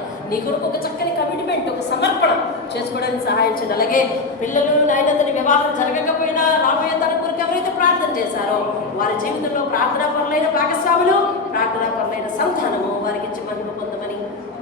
నీ కొరకు ఒక చక్కని కమిట్మెంట్, ఒక సమర్పణ చేసుకోవడానికి సహాయం చేయండి. అలాగే పిల్లలు నాయనతని వివాహం జరగకపోయినా రాబోయే తన కొరకు ఎవరైతే ప్రార్థన చేశారో వారి జీవితంలో ప్రార్థనా పరులైన భాగస్వాములు, ప్రార్థనా పరులైన సంతానము వారికి ఇచ్చి మహిమ పొందమని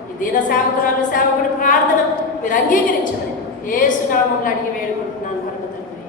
ఈ దీన సేవకురాలు సేవకుడి ప్రార్థన మీరు అంగీకరించమని యేసు నామములో అడిగి వేడుకుంటున్నాను పరమ తండ్రి.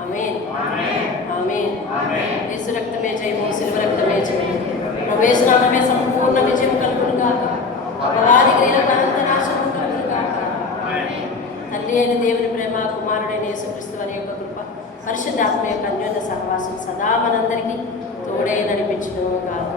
ఆమేన్ ఆమేన్. యేసు రక్తమే జయము, శిలువ రక్తమే జయము. యేసు నామమే సంపూర్ణ విజయం కలుగునుగాక. అపవాది క్రియలకు అనంత నాశనం కలుగునుగాక. తల్లి అయిన దేవుని ప్రేమ, కుమారుడైన యేసుక్రీస్తు వారి యొక్క కృప, పరిశుద్ధాత్మ యొక్క అన్యోన్య సహవాసం సదా మనందరికీ తోడే నడిపించును గాక.